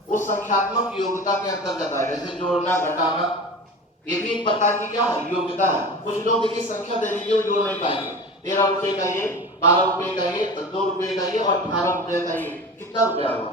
वो संख्यात्मक योग्यता के अंतर्गत है। जैसे जोड़ना, घटाना, ये भी एक प्रकार की क्या है? योग्यता है। कुछ लोग देखिए संख्या दे दीजिए वो जोड़ नहीं पाएंगे, 13 रुपए का ये, 12 रुपए का ये, 2 रुपए का ये और 18 रुपए का ये, कितना रुपया हुआ?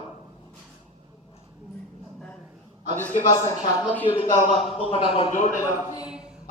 अब जिसके पास संख्यात्मक योग्यता होगा वो फटाफट जोड़ देगा।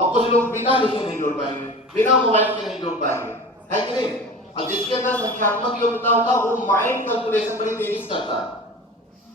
अब कुछ लोग बिना लिखे नहीं जोड़ पाएंगे, बिना मोबाइल के नहीं जोड़ पाएंगे, है कि नहीं? और जिसके अंदर संख्यात्मक योग्यता होता है वो माइंड कैलकुलेशन बड़ी तेजी से करता है,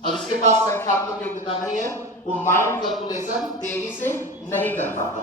और जिसके पास संख्यात्मक योग्यता नहीं है वो माइंड कैलकुलेशन तेजी से नहीं कर पाता,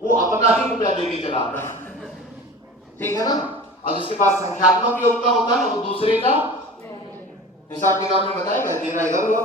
वो अपना ही रुपया देके चलाता है। ठीक है ना? और जिसके पास संख्यात्मक योग्यता होता है वो दूसरे का हिसाब किताब में बताएगा, तेरा इधर हुआ,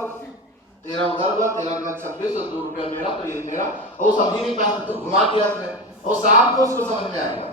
तेरा उधर हुआ, तेरा 26 और 2 रुपया मेरा, तो ये मेरा, और वो समझ नहीं पाया तो घुमा दिया उसने, और शाम को उसको समझ में आएगा।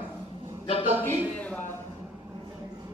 जब तक कि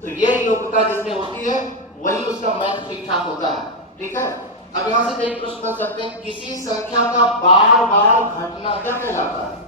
तो ये योग्यता जिसमें होती है वही उसका मैथ ठीक ठाक होता है। ठीक है, अब यहाँ से एक प्रश्न करते हैं, किसी संख्या का बार बार घटना क्या कहलाता है?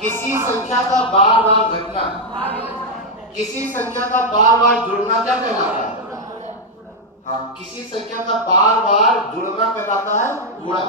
किसी संख्या का बार बार घटना, किसी संख्या का बार बार जुड़ना क्या कहलाता है? हाँ, किसी संख्या का बार बार जुड़ना कहलाता है गुणा।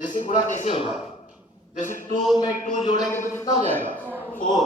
जैसे गुणा कैसे होगा? जैसे 2 में 2 जोड़ेंगे तो कितना हो जाएगा? 4,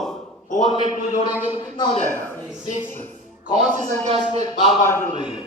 4 में 2 जोड़ेंगे तो कितना हो जाएगा? 6। कौन सी संख्या इसमें बार बार जुड़ रही है?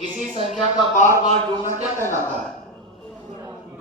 किसी संख्या का बार बार जुड़ना क्या कहलाता है?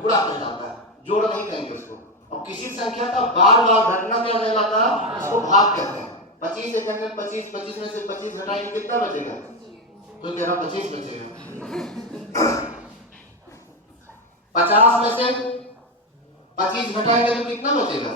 गुणा कहलाता है, जोड़ नहीं कहेंगे उसको। और किसी संख्या का बार बार घटना क्या कहलाता है? उसको भाग कहते हैं। 25 सेकंड में 25, 25 में से 25 घटाएंगे कितना बचेगा? तो कह रहा 25 बचेगा। 50 में से 25 घटाएंगे तो कितना बचेगा?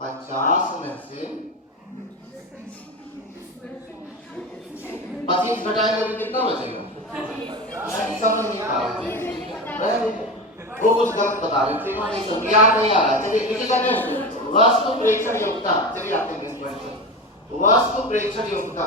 50 में से 25 घटाएंगे तो कितना बचेगा? समझ नहीं आ रहा, वो कुछ गलत बता रहे थे, नहीं समझ याद नहीं आ रहा। चलिए लिखिए जाने वस्तु प्रेक्षण योग्यता। चलिए आते हैं इस क्वेश्चन, वस्तु प्रेक्षण योग्यता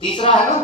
तीसरा है ना,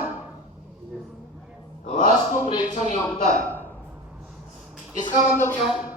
वस्तु प्रेक्षण योग्यता। इसका मतलब क्या है?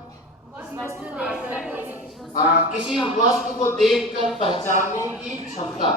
हाँ, किसी वस्तु को देखकर पहचानने की क्षमता।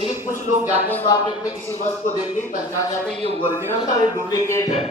लेकिन कुछ लोग जाते हैं मार्केट में, किसी वस्तु को देख के पहचान जाते हैं ये ओरिजिनल है ये डुप्लीकेट है।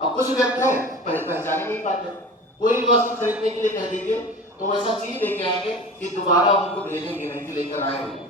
और कुछ व्यक्ति हैं पहचान ही नहीं पाते। कोई वस्तु खरीदने के लिए कह दीजिए तो ऐसा चीज लेके आएंगे कि दोबारा उनको भेजेंगे नहीं कि लेकर आएंगे।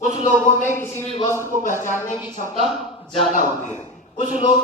कुछ लोगों में किसी भी वस्तु को पहचानने की क्षमता ज्यादा होती है, कुछ लोग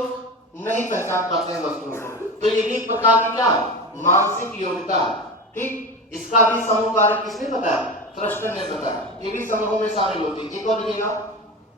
नहीं पहचान पाते हैं वस्तुओं को। तो ये भी एक प्रकार की क्या है? मानसिक योग्यता। ठीक, इसका भी समूह कारक किसने बताया? थ्रस्टन ने बताया। ये भी समूहों में शामिल होती है। एक और लिखिएगा,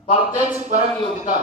प्रत्यक्ष परक योग्यता।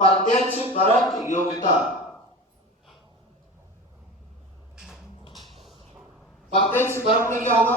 प्रत्यक्ष परक योग्यता, प्रत्यक्ष परक में क्या होगा?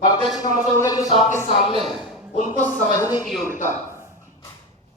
प्रत्यक्ष का मतलब है जो आपके सामने है उनको समझने की योग्यता।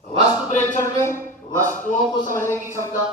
वस्तु प्रेक्षण में वस्तुओं को समझने की क्षमता,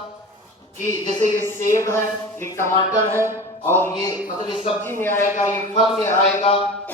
कि जैसे ये सेब है, एक टमाटर है, और ये मतलब ये सब्जी में आएगा, ये फल में आएगा,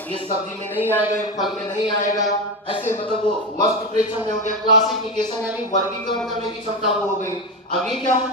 ये सब्जी में नहीं आएगा, ये फल में नहीं आएगा, ऐसे मतलब वो वस्तु प्रेक्षण में हो गया। क्लासिफिकेशन यानी वर्गीकरण करने की क्षमता वो हो गई। अब ये क्या है?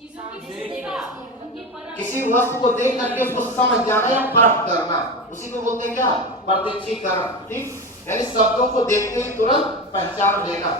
चीजों की विशेषता, उनकी परख। किसी वस्तु को देख करके उसको समझ जाना या परख करना, उसी को बोलते हैं क्या? प्रत्यक्षीकरण। ठीक, यानी शब्दों को देखते ही तुरंत पहचान लेना।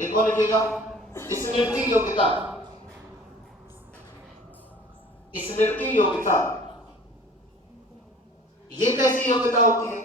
एक और लिखिएगा, स्मृति योग्यता। स्मृति योग्यता ये कैसी योग्यता होती है?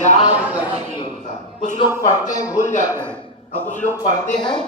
याद करने की योग्यता। कुछ लोग पढ़ते हैं भूल जाते हैं, और कुछ लोग पढ़ते हैं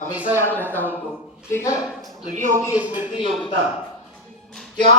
हमेशा याद रहता है उनको। ठीक है, तो ये होती है स्मृति योग्यता। क्या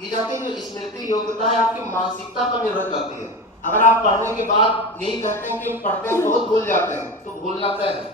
ये जानते हैं जो स्मृति योग्यता है आपकी मानसिकता पर निर्भर करती है। अगर आप पढ़ने के बाद यही कहते हैं कि पढ़ते हैं बहुत भूल जाते हैं, तो भूलना तय है।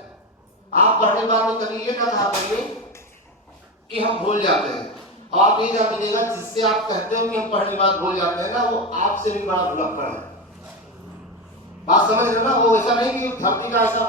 आप पढ़ने के बाद में कभी ये ना कहा करिए कि हम भूल जाते हैं, और आप ये जान लीजिएगा जिससे आप कहते हो कि हम पढ़ने के बाद भूल जाते हैं ना, वो आपसे भी बड़ा भुलक्कड़ है। बात समझ रहे ना? वो ऐसा नहीं कि धरती का ऐसा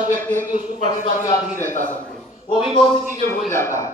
व्यक्ति है कि उसको पढ़ने के बाद याद ही रहता सब कुछ, वो भी बहुत सी चीजें भूल जाता है।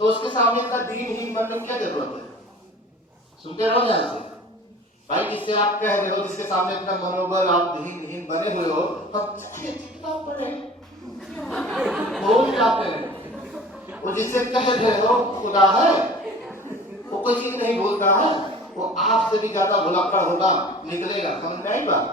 तो उसके सामने इतना दीनहीन बनने की क्या जरूरत है? सुनते रहो ध्यान से भाई, जिससे आप कह रहे हो, जिसके सामने इतना मनोबल आप दीनहीन बने हुए हो, हम जितना पढ़े भूल जाते हैं। वो जिससे कह रहे हो खुदा है, वो कोई चीज नहीं भूलता है, वो आपसे भी ज्यादा भुलक्कड़ होगा, निकलेगा। समझ में आई बात?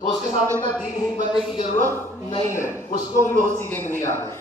तो उसके सामने इतना दीनहीन बनने की जरूरत नहीं है, उसको भी बहुत चीजें नहीं याद है।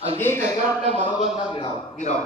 और ये कहकर अपना मनोबल ना गिराओ।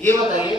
ये बताइए,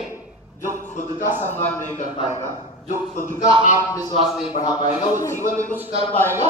जो खुद का सम्मान नहीं कर पाएगा, जो खुद का आत्मविश्वास नहीं बढ़ा पाएगा, वो जीवन में कुछ कर पाएगा?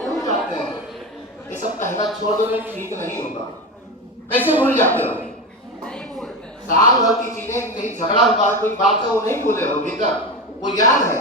भूल जाते हैं। ये सब कहना छोड़ दो, ठीक नहीं होगा। कैसे भूल जाते हो? साल भर की चीजें, कहीं झगड़ा हुआ, कोई बात है वो नहीं भूले हो, भीतर वो याद है।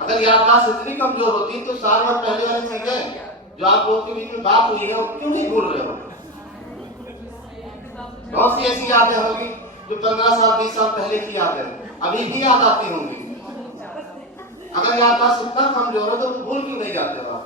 अगर याददाश्त इतनी कमजोर होती तो साल भर पहले वाली चीजें जो आप लोगों के बीच में बात हुई है, वो क्यों नहीं भूल रहे हो? बहुत सी ऐसी यादें होंगी जो 15 साल 20 साल पहले की यादें अभी भी याद आती होंगी। अगर याददाश्त इतना कमजोर है तो भूल क्यों नहीं जाते हो आप?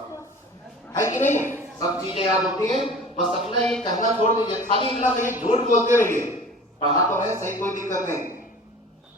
है कि नहीं? सब चीजें याद होती है, बस अपना ये कहना छोड़ दीजिए, खाली इतना कहिए झूठ बोलते रहिए, पढ़ा तो है सही, कोई दिक्कत नहीं।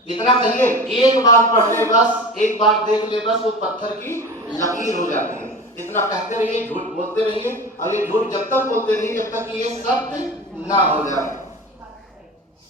इतना कहिए एक बार पढ़ ले बस, एक बार देख ले बस, वो पत्थर की लकीर हो जाती है। इतना कहते रहिए, झूठ बोलते रहिए, और ये झूठ जब तक बोलते रहिए जब तक ये सत्य ना हो जाए।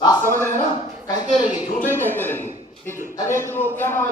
बात समझ रहे हैं ना? कहते रहिए, झूठे कहते रहिए। अरे तुम क्या नाम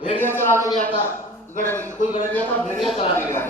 भेड़िया चलाने गया था, कोई गड़ गया था, भेड़िया चलाने गया था,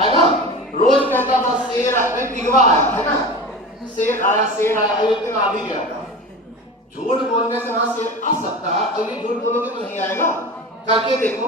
है ना? रोज कहता था शेर दिखवा है ना, शेर आया, एक दिन आ भी गया था। झूठ बोलने से वहां शेर आ सकता है, और ये झूठ बोलोगे तो नहीं आएगा, करके देखो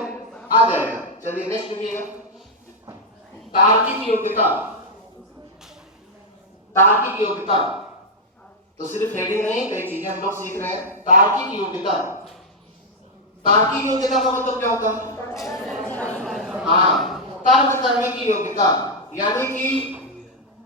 आ जाएगा। चलिए नेक्स्ट देखिएगा, तार्किक योग्यता। तार्किक योग्यता तो सिर्फ हेडिंग नहीं, कई चीजें हम लोग सीख रहे हैं। तार्किक योग्यता, तार्किक योग्यता का मतलब क्या होता है? हाँ, तर्क करने की योग्यता, यानी कि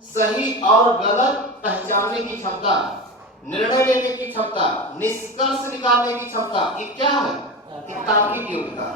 सही और गलत पहचानने की क्षमता, निर्णय लेने की क्षमता, निष्कर्ष निकालने की क्षमता, ये क्या है? ये तार्किक योग्यता।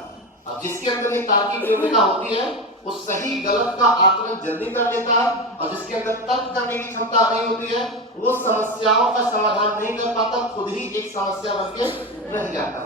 अब जिसके अंदर ये तार्किक योग्यता होती है, वो सही गलत का आकलन जल्दी कर लेता है, और जिसके अंदर तर्क करने की क्षमता नहीं होती है, वो समस्याओं का समाधान नहीं कर पाता, खुद ही एक समस्या बन के रह जाता।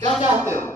क्या चाहते हो?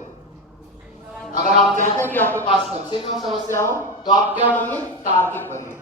अगर आप चाहते हैं कि आपके पास कम से कम समस्या हो, तो आप क्या बनिए? तार्किक बनिए।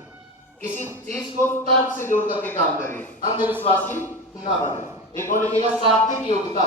किसी चीज को तर्क से जोड़ करके काम करिए, अंधविश्वासी ना बने। एक और लिखिएगा, शाब्दिक योग्यता।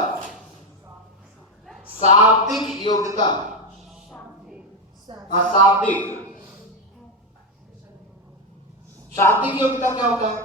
शाब्दिक योग्यता, शाब्दिक योग्यता क्या होता है?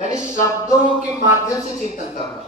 यानी शब्दों के माध्यम से चिंतन करना।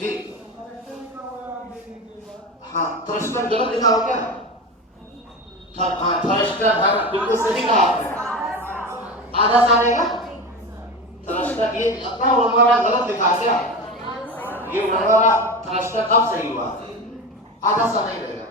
जी हाँ, थ्रस्टर गलत लिखा हो क्या? हाँ, थ्रस्टर है, बिल्कुल सही कहा आपने। आधा सा रहेगा थ्रस्टर, ये अपना वर्णमाला गलत लिखा है क्या? ये वर्णमाला थ्रस्टर कब सही हुआ? आधा सा नहीं रहेगा।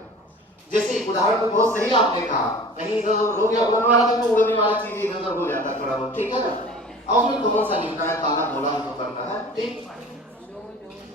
जैसे उदाहरण तो बहुत सही आपने कहा, कहीं इधर हो गया वर्णमाला, तो उड़ने वाला चीज इधर उधर हो जाता है थोड़ा बहुत, ठीक है ना? और उसमें कौन सा लिखना है, काला बोला तो करना है, ठीक।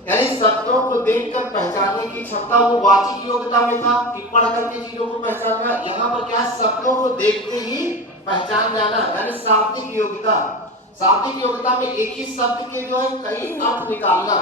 यानी शब्दों को देखकर पहचानने की क्षमता वो वाचिक योग्यता में था कि पढ़ करके चीजों को पहचानना। यहाँ पर क्या है, शब्दों को देखते ही पहचान जाना, यानी शाब्दिक योग्यता। शाब्दिक योग्यता में एक ही शब्द के जो है कई अर्थ निकालना।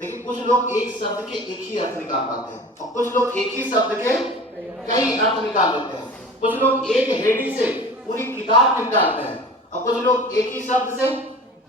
लेकिन कुछ लोग एक शब्द के एक ही अर्थ निकाल पाते हैं और कुछ लोग एक ही शब्द के कई अर्थ निकाल लेते हैं। कुछ लोग एक हेडिंग से पूरी किताब लिख डालते हैं और कुछ लोग एक ही शब्द से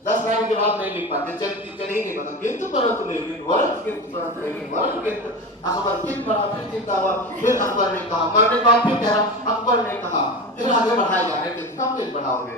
10 लाइन के बाद नहीं लिख पाते, चल ही नहीं पता। किंतु परंतु नहीं, वरद किंतु परंतु नहीं, वरद किंतु अकबर फिर पढ़ा, फिर चिंता हुआ, फिर अकबर ने कहा, मरने के बाद फिर कहा अकबर ने कहा, फिर आगे बढ़ाए जा रहे, कितना पेज बढ़ाओगे।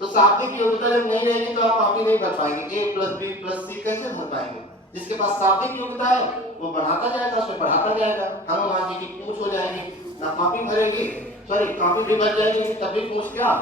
तो शाब्दिक योग्यता जब नहीं रहेगी तो आप कॉपी नहीं भर पाएंगे। A + B + C कैसे भर पाएंगे? जिसके पास शाब्दिक योग्यता है वो बढ़ाता जाएगा, उसमें बढ़ाता जाएगा। हनुमान जी की पूछ हो जाएगी, ना कॉपी भरेगी, सॉरी कॉपी भी भर जाएगी, तब भी पूछ क्या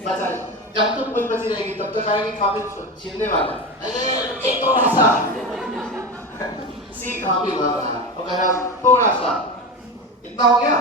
बचाएगा। जब तक कुछ बची रहेगी तब तक आएगी कॉपी छीनने वाला, एक थोड़ा सा सी कॉपी भर रहा है और कह रहा थोड़ा सा, इतना हो गया।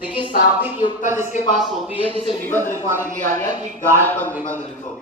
देखिए शाब्दिक योग्यता जिसके पास होती है, जैसे निबंध लिखवाने के लिए आ गया कि गाय पर निबंध लिखो,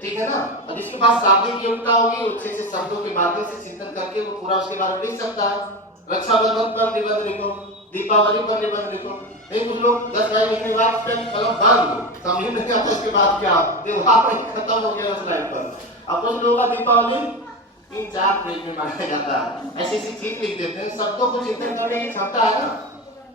ठीक है ना। और जिसके पास शाब्दिक योग्यता होगी अच्छे से शब्दों के माध्यम से चिंतन करके वो पूरा उसके बारे में लिख सकता है। रक्षाबंधन पर निबंध लिखो, दीपावली पर निबंध लिखो। नहीं कुछ लोग 10 लाइन लिखने के बाद पेन कलम बांध दो, समझ नहीं आता इसके बाद क्या, त्योहार खत्म हो गया उस लाइन पर। अब कुछ लोगों का दीपावली 3-4 पेज में मनाया जाता है, ऐसी ऐसी चीज लिख देते हैं। शब्दों को चिंतन करने की क्षमता है ना।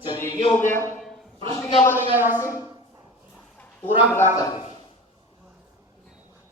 चलिए ये हो गया। प्रश्न क्या बनेगा यहाँ से, पूरा मिला करके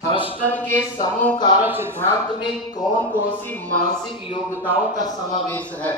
थर्स्टन के समूह कारक सिद्धांत में कौन कौन सी मानसिक योग्यताओं का समावेश है,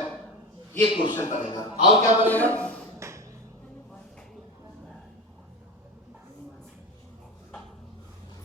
ये क्वेश्चन बनेगा। और क्या बनेगा,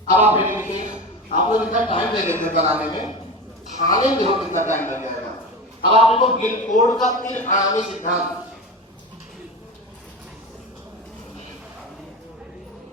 अब आप देखिए, आप लोग इतना टाइम ले लेते हैं बनाने में, खाने में हो कितना टाइम लग जाएगा। अब आप देखो गिलफोर्ड का 3 आयामी सिद्धांत,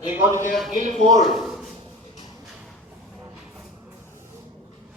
एक और लिखेगा गिलफोर्ड,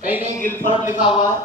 कहीं कहीं गिलफोर्ड लिखा हुआ है।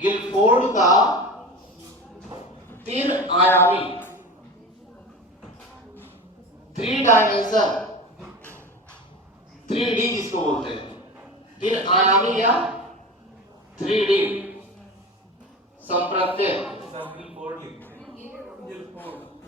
गिलफोर्ड का 3 आयामी 3 डायमेंशन 3D जिसको बोलते हैं, 3 आयामी या 3D संप्रत्यय।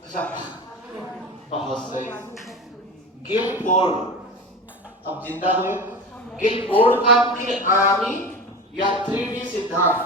अच्छा बहुत सही, गिलफोर्ड अब जिंदा हुए। गिलफोर्ड का 3 आयामी या 3D सिद्धांत,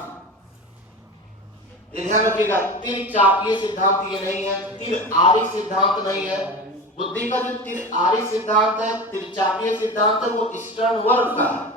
ध्यान रखिएगा 3 चापीय सिद्धांत ये नहीं है, 3 आरी सिद्धांत नहीं है। बुद्धि का जो 3 आरी सिद्धांत है, 3 चापीय सिद्धांत है, वो ईस्टर्न वर्ग का है।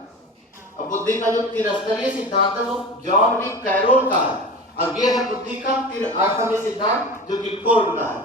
और बुद्धि का जो 3 स्तरीय सिद्धांत है वो जॉन डी कैरोल का है। और ये है बुद्धि का 3 आयामी सिद्धांत जो गिलफोर्ड का है।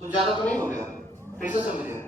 तो ज्यादा तो नहीं हो गया, फिर से समझिए।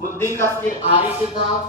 बुद्धि का 3 आरी सिद्धांत,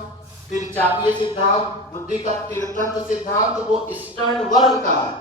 3 चापीय सिद्धांत, बुद्धि का 3 तंत्र सिद्धांत वो ईस्टर्न वर्ग का है,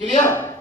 क्लियर।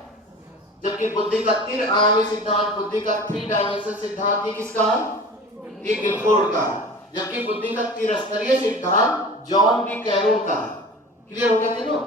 जबकि बुद्धि का 3 आयामी सिद्धांत, बुद्धि का 3 डायमेंशन सिद्धांत ये किसका है, ये गिलफोर्ड का है। जबकि बुद्धि का 3 स्तरीय सिद्धांत जॉन बी कैरोल का है। क्लियर हो गया तीनों।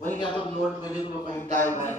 वही क्या तो नोट में लिख लो कहीं टाइम है,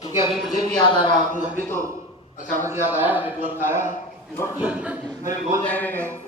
क्योंकि अभी मुझे भी याद आ रहा है, अभी तो अचानक याद आया, नेटवर्क आया, नोट मेरे भूल जाएंगे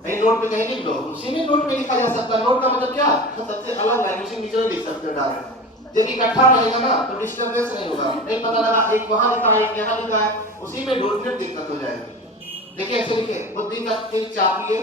नहीं, नोट पे कहीं लिख दो, उसी में नोट में लिखा जा सकता है। नोट का मतलब क्या, तो सबसे अलग लैंग्वेज में नीचे लिख सकते हो डायरेक्ट। जब इकट्ठा रहेगा ना तो डिस्टर्बेंस नहीं होगा, नहीं पता लगा एक वहां लिखा है एक यहाँ लिखा है, उसी में ढूंढने में दिक्कत हो जाएगी। देखिए ऐसे लिखे, बुद्धि का 3 चापीय,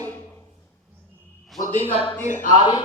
बुद्धि का 3 आरिक,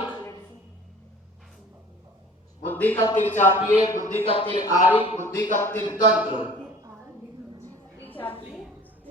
बुद्धि का 3 चापीय, बुद्धि का 3 आरिक, बुद्धि का 3 तंत्र।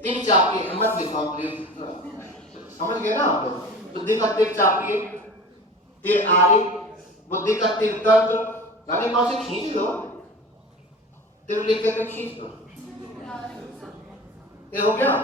3 चापीय मत लिखो प्लीज, समझ गए ना आप लोग। बुद्धि का 3 चापीय, 3 आरिक, बुद्धि का 3 तंत्र, गाने कौन से खींच लो, 3 लिख करके खींच दो, ये हो गया।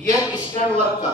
यह ईस्टर्न वर्ग का,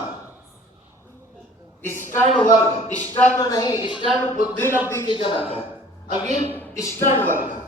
ईस्टर्न वर्ग, ईस्टर्न नहीं, ईस्टर्न बुद्धि लब्धि के जनक है। अब ये ईस्टर्न वर्ग है,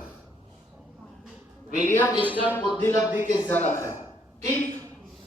विलियम ईस्टर्न बुद्धि लब्धि के जनक है, ठीक।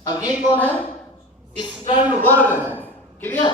अब ये कौन है, ईस्टर्न वर्ग है, क्लियर।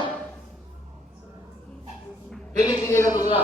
फिर लिख लीजिएगा दूसरा,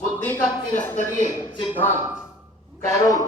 बुद्धि का 3 स्तरीय सिद्धांत कैरोल,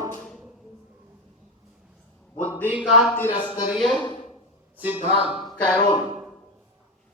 बुद्धि का 3 स्तरीय सिद्धांत कैरोल,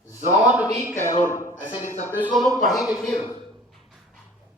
जॉन बी कैरोल ऐसे लिख सकते हैं। इसको लोग पढ़ेंगे फिर,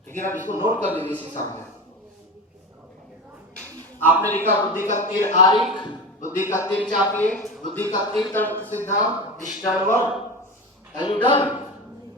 लेकिन आप इसको नोट कर लीजिए इसी सामने। आपने लिखा बुद्धि का तीर आरिक, बुद्धि का तीर चापिये, बुद्धि का तीर तंत्र सिद्धांत स्टैनवर्ड, हैव यू डन?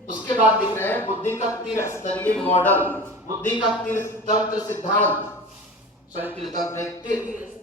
उसके बाद लिख रहे हैं बुद्धि का तीर स्तरीय मॉडल, बुद्धि का तीर तंत्र सिद्धांत,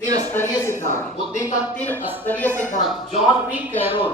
तीर स्तरीय सिद्धांत, बुद्धि का तीर स्तरीय सिद्धांत, जॉन बी कैरोल।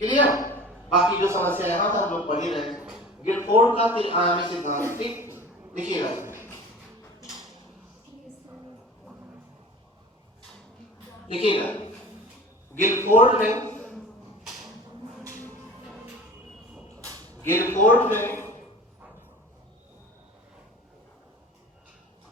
क्लियर? बाकी जो समस्या यहाँ था हम लोग पढ़ ही रहे। गिलफोर्ड का तीर आयामी सिद्धांत, ठीक लिखिएगा। लिखिएगा गिलफोर्ड ने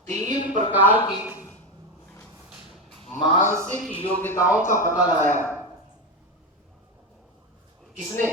3 प्रकार की मानसिक योग्यताओं का पता लगाया। किसने?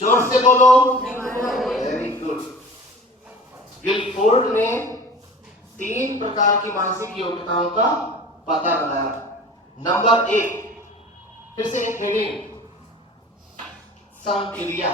जोर से बोलो। Very good. गिलफोर्ड ने 3 प्रकार की मानसिक योग्यताओं का पता लगाया। नंबर 1, फिर से एक हेडिंग, संक्रिया।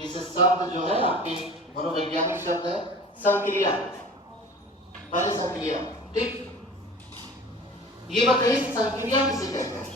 इस शब्द जो है आपके मनोवैज्ञानिक शब्द है संक्रिया। पहले संक्रिया, ठीक। ये बताइए संक्रिया किसे कहते हैं?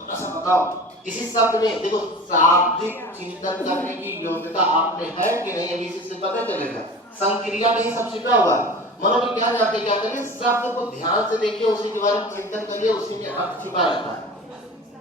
थोड़ा सा बताओ। इसी शब्द में देखो शाब्दिक चिंतन करने की योग्यता आपने है कि नहीं, अभी इसी से पता चलेगा। संक्रिया में ही सब छिपा हुआ है। मनोविज्ञान जाके क्या करिए, शब्द को ध्यान से देखिए, उसी के बारे में चिंतन करिए, उसी में अर्थ छिपा रहता है।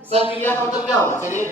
संक्रिया का मतलब क्या होगा? चलिए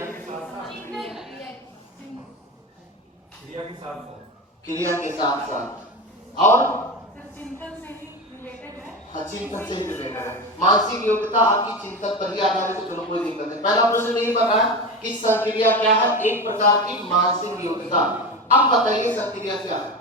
क्रिया के साथ साथ और चिंतन से ही रिलेटेड है। हाँ, चिंतन से ही रिलेटेड है। मानसिक योग्यता आपकी चिंतन पर ही आधारित है, चलो कोई दिक्कत नहीं। पहला प्रश्न यही बन रहा है कि संक्रिया क्या है? एक प्रकार की मानसिक योग्यता। अब बताइए संक्रिया क्या है?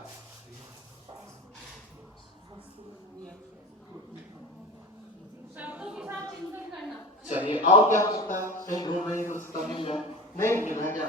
चलिए और क्या हो सकता है? कहीं ढूंढ रही हो सकता मिल जाए, नहीं मिल रहा क्या?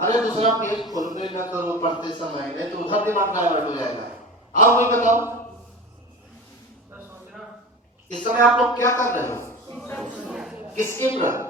अरे दूसरा पेज खोलते ना करो पढ़ते समय, नहीं तो उधर दिमाग डाइवर्ट हो जाएगा। और कोई बताओ, इस समय आप लोग क्या कर रहे हो? किसके प्रति?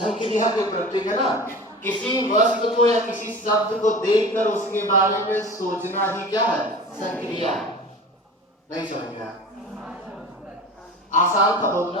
संक्रिया के प्रति, ठीक है ना? किसी वस्तु को या किसी शब्द को देखकर उसके बारे में सोचना ही क्या है? संक्रिया। नहीं समझ गया? आसान था बोलना,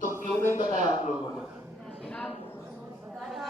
तो क्यों नहीं बताया आप लोगों ने?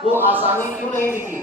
वो आसानी क्यों नहीं दिखी?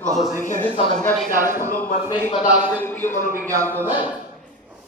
बहुत सही है, समझना नहीं चाह रहे, हम लोग मन में ही बता रहे थे क्योंकि मनोविज्ञान तो है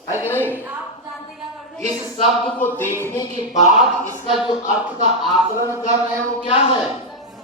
कि नहीं? आप जानते क्या कर रहे हैं? इस शब्द को देखने के बाद इसका जो अर्थ का आकलन कर रहे हैं वो क्या है?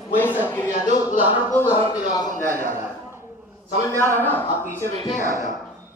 वही संक्रिया। जो उदाहरण को उदाहरण के द्वारा समझाया जा रहा है। समझ में आ रहा है ना? आप पीछे बैठे हैं, आजा,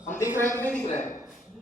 हम दिख रहे हैं कि नहीं दिख रहे हैं?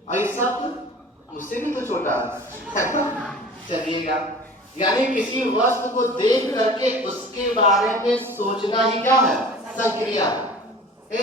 और ये शब्द मुझसे भी तो छोटा है। चलिएगा, यानी किसी वस्तु को देख करके उसके बारे में सोचना ही क्या है? संक्रिया।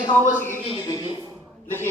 हाँ बस देखिए देखिए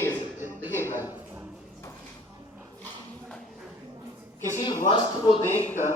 किसी वस्तु को देखकर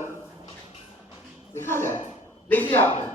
देखा जाए, देखिए आपने,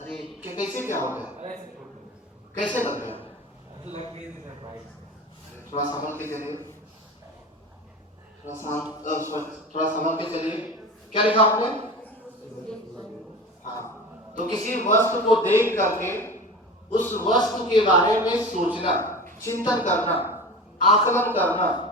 अरे कैसे क्या हो गया? कैसे लग गया? थोड़ा संभल के चलिए, थोड़ा संभल के चलिए। क्या लिखा आपने? हाँ, तो किसी वस्तु को देख करके उस वस्तु के बारे में सोचना, चिंतन करना, आकलन करना।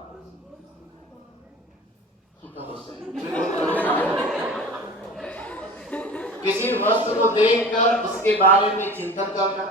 किसी वस्तु को देखकर उसके बारे में चिंतन करना,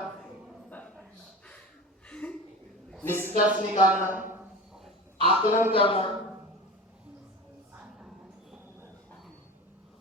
निष्कर्ष निकालना, आकलन करना,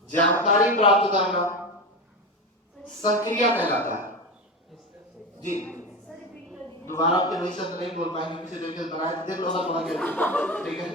जानकारी प्राप्त करना, संक्रिया कहलाता है। जी दोबारा फिर वही शब्द नहीं बोल पाएंगे, किसी तरीके से बनाए देख लो सर, बना, ठीक है।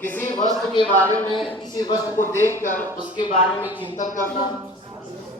किसी वस्तु के बारे में, किसी वस्तु को देखकर उसके बारे में चिंतन करना,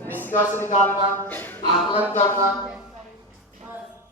निष्कर्ष निकालना, आकलन करना,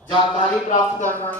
जानकारी प्राप्त करना,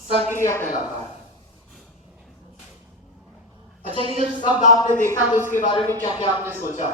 संक्रिया कहलाता है। अच्छा, ये जब शब्द आपने देखा तो इसके बारे में क्या क्या आपने सोचा?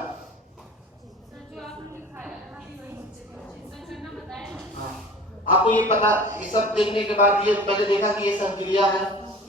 आपको ये पता, ये सब देखने के बाद ये पहले देखा कि ये संक्रिया है,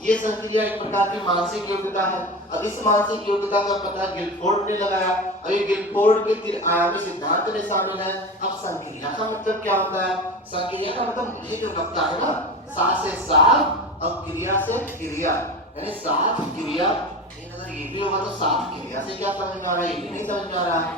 ये संक्रिया एक प्रकार की मानसिक योग्यता है। अब इस मानसिक योग्यता का पता गिलफोर्ड ने लगाया। अब ये गिलफोर्ड के त्रिआयामी सिद्धांत में शामिल है। अब संक्रिया का मतलब क्या होता है? संक्रिया का मतलब मुझे जो लगता है ना, साथ से साथ और क्रिया से क्रिया, यानी साथ क्रिया। अगर ये भी होगा तो साथ क्रिया से क्या समझ में आ रहा है? ये भी नहीं समझ में आ रहा है।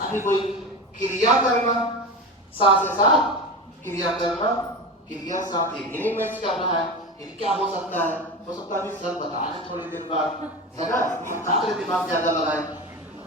अभी कोई क्रिया करना, साथ से साथ क्रिया करना, क्रिया साथ ये भी नहीं मैच कर रहा है। फिर क्या हो सकता है? हो सकता है सर बता रहे थोड़ी देर बाद, है ना, ताकि दिमाग ज्यादा लगाए।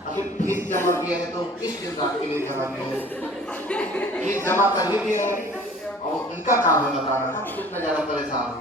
आखिर फीस जमा किया है तो किस दिन रात के लिए जमा किया है? फीस जमा कर ही दिया है और उनका काम है बताना। कितना ज्यादा परेशान हो,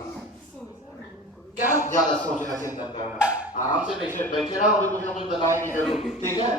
क्या ज्यादा सोचना चिंतन करना, आराम से बैठे रहो, अभी कुछ ना कुछ बताएंगे जरूर, ठीक है?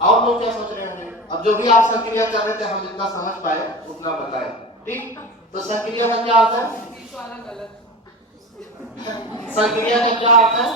और लोग क्या सोच रहे होंगे? अब जो भी आप संक्रिया कर रहे थे, हम जितना समझ पाए उतना बताए, ठीक? तो संक्रिया का क्या अर्थ है? संक्रिया का क्या अर्थ है?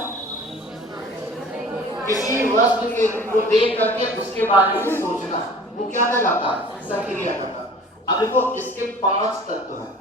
किसी वस्तु को देख करके उसके बारे में सोचना, वो क्या कहलाता है? संक्रिया करना। अब देखो इसके 5 तत्व हैं।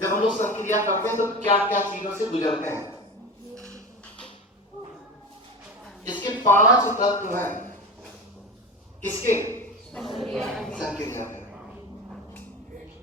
जब हम लोग संक्रिया करते हैं तो क्या क्या चीजों से गुजरते हैं? इसके 5 तत्व हैं। किसके? संक्रिया के।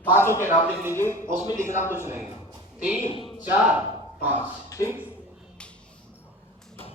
5 के नाम लिख लीजिए, उसमें लिखना कुछ नहीं है। 3, 4, 5, ठीक?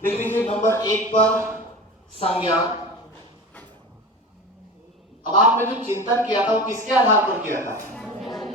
लिख लीजिए नंबर 1 पर संज्ञान। अब आपने जो चिंतन किया था वो किसके आधार पर किया था?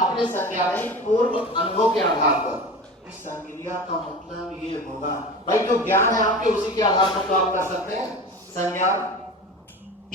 अपने संज्ञानिक पूर्व अनुभव के आधार पर। इस संक्रिया का मतलब ये होगा, भाई जो ज्ञान है आपके उसी के आधार पर तो आप कर सकते हैं। संज्ञान,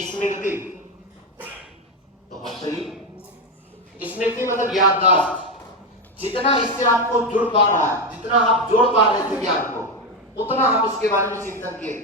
स्मृति, तो सही। स्मृति मतलब याददाश्त। जितना इससे आपको जुड़ पा रहा है, जितना आप जोड़ पा रहे थे ज्ञान को, उतना आप उसके बारे में चिंतन किए।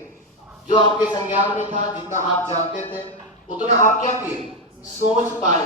जो आपके संज्ञान में था, जितना आप जानते थे, उतना आप क्या किए? सोच पाए,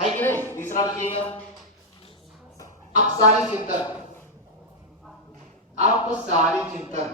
है कि नहीं? तीसरा लिखिएगा, अब सारी चिंतन, आपको सारी चिंतन,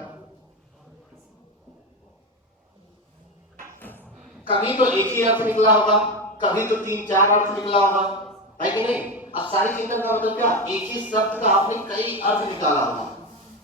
कभी तो एक ही अर्थ निकला होगा, कभी तो 3-4 अर्थ निकला होगा, है कि नहीं? अब सारी चिंतन का मतलब क्या? एक ही शब्द का आपने कई अर्थ निकाला होगा,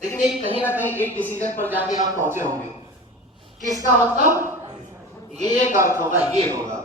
लेकिन एक कहीं ना कहीं एक डिसीजन पर जाके आप पहुंचे होंगे। किसका मतलब? ये एक अर्थ होगा, ये होगा।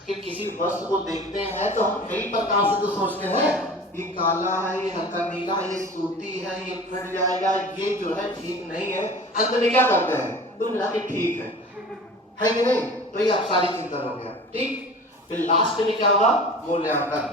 कि किसी वस्तु को देखते हैं तो हम कई प्रकार से तो सोचते हैं, ये काला है, ये हल्का नीला है, ये सूती है, ये फट जाएगा, ये जो है ठीक नहीं है। अंत में क्या करते हैं? तो मिला के ठीक है कि नहीं? तो ये अब सारी चिंतन हो गया, ठीक? फिर लास्ट में क्या हुआ? मूल्यांकन।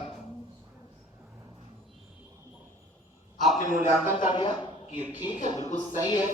आपने मूल्यांकन कर लिया कि ये ठीक है, बिल्कुल सही है,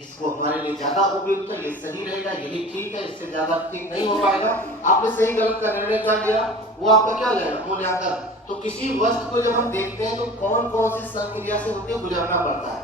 इसको हमारे लिए ज्यादा उपयुक्त है, ये सही रहेगा, यही ठीक है, इससे ज्यादा ठीक नहीं हो पाएगा। आपने सही गलत का निर्णय कर लिया, वो आपका क्या हो जाएगा? मूल्यांकन। तो किसी वस्तु को जब हम देखते हैं तो कौन कौन सी संक्रिया से होकर गुजरना पड़ता है?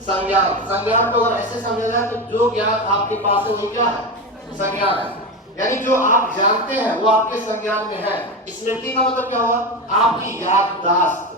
संज्ञान। संज्ञान को अगर ऐसे समझा जाए तो जो ज्ञान आपके पास है वो क्या है? संज्ञान है। यानी जो आप जानते हैं वो आपके संज्ञान में है। स्मृति का मतलब क्या हुआ? आपकी याददाश्त।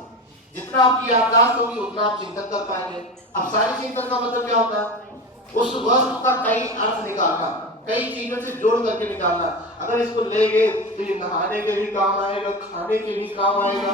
जितना आपकी याददाश्त होगी उतना आप चिंतन कर पाएंगे। अब सारी चिंतन का मतलब क्या होता है? उस वस्तु का कई अर्थ निकालना, कई चीजों से जोड़ करके निकालना। अगर इसको ले गए तो ये नहाने के भी काम आएगा, खाने के भी काम आएगा,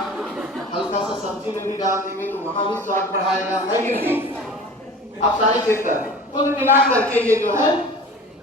हल्का सा सब्जी में भी डाल देंगे तो वहां भी स्वाद बढ़ाएगा, है कि नहीं? अब सारी चिंतन कुल मिला करके ये जो है,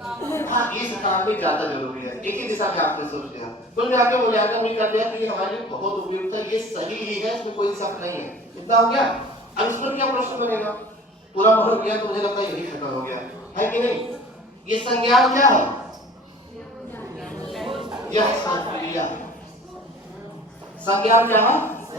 हाँ, इस काम में ज्यादा जरूरी है। एक ही दिशा में आपने सोच लिया, कुल मिला के मूल्यांकन भी कर दिया कि ये हमारे लिए बहुत उपयुक्त है, ये सही ही है, इसमें कोई शक नहीं है। इतना हो गया। अब इस पर क्या प्रश्न बनेगा? पूरा पढ़ गया तो मुझे लगता है यही खत्म हो गया, है कि नहीं? ये संज्ञान क्या है? यह संक्रिया। संज्ञान क्या है?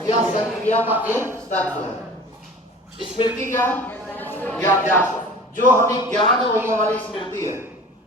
यह संक्रिया का एक तत्व है। स्मृति क्या है? याददाश्त। जो हमें ज्ञान है वही हमारी स्मृति है।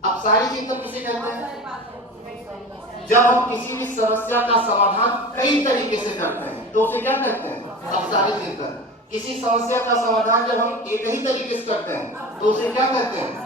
अब सारी चिंतन किसे कहते हैं? जब हम किसी भी समस्या का समाधान कई तरीके से करते हैं तो उसे क्या कहते हैं? अब सारी चिंतन। किसी समस्या का समाधान जब हम एक ही तरीके से करते हैं तो उसे क्या कहते हैं?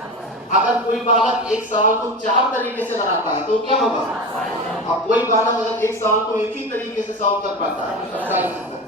अगर कोई बालक एक सवाल को 4 तरीके से लगाता है तो क्या होगा? अब कोई बालक अगर एक सवाल को एक ही तरीके से सॉल्व कर पाता है।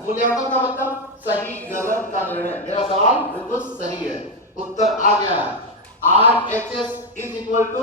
मूल्यांकन का मतलब सही गलत का निर्णय। मेरा सवाल बिल्कुल सही है, उत्तर आ गया है। RHS is equal to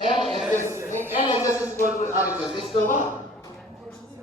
LHS, LHS is equal to RHS। इसको होगा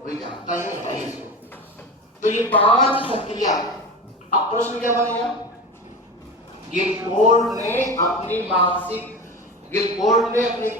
वही जानता ही नहीं इसको। तो ये 5 संक्रिया अब प्रश्न क्या बनेगा? गिलफोर्ड ने अपनी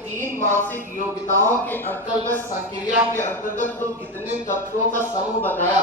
3 मानसिक योग्यताओं के अंतर्गत संक्रिया के अंतर्गत तो कितने तत्वों का समूह बताया?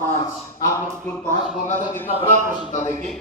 5। आप लोग क्यों 5 बोलना था? कितना बड़ा प्रश्न था, देखिए,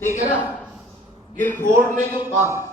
ठीक है ना। गिलफोर्ड ने जो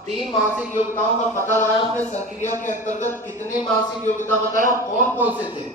3 मानसिक योग्यताओं का पता लगाया, उसने संक्रिया के अंतर्गत कितने मानसिक योग्यता बताया, कौन कौन से थे?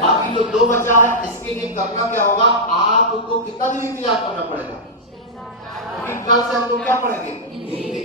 बाकी जो 2 बचा है, इसके लिए करना क्या होगा? आपको कितना दिन इंतजार करना पड़ेगा? क्योंकि कल से हम लोग क्या पढ़ेंगे? हिंदी।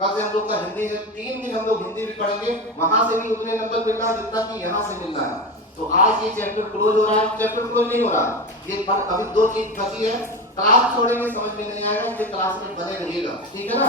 कल से हम लोग का हिंदी है, 3 दिन हम लोग हिंदी भी पढ़ेंगे। वहां से भी उतने नंबर मिलना है जितना कि यहाँ से मिलना है। तो आज ये चैप्टर क्लोज हो रहा है। चैप्टर क्लोज नहीं हो रहा है, ये अभी 2 चीज बची है। क्लास छोड़ेंगे समझ में नहीं आएगा, इसलिए क्लास में बने रहिएगा, ठीक है ना।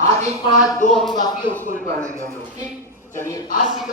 आज एक पढ़ा, 2 अभी बाकी है, उसको भी पढ़ लेंगे हम लोग, ठीक। चलिए आज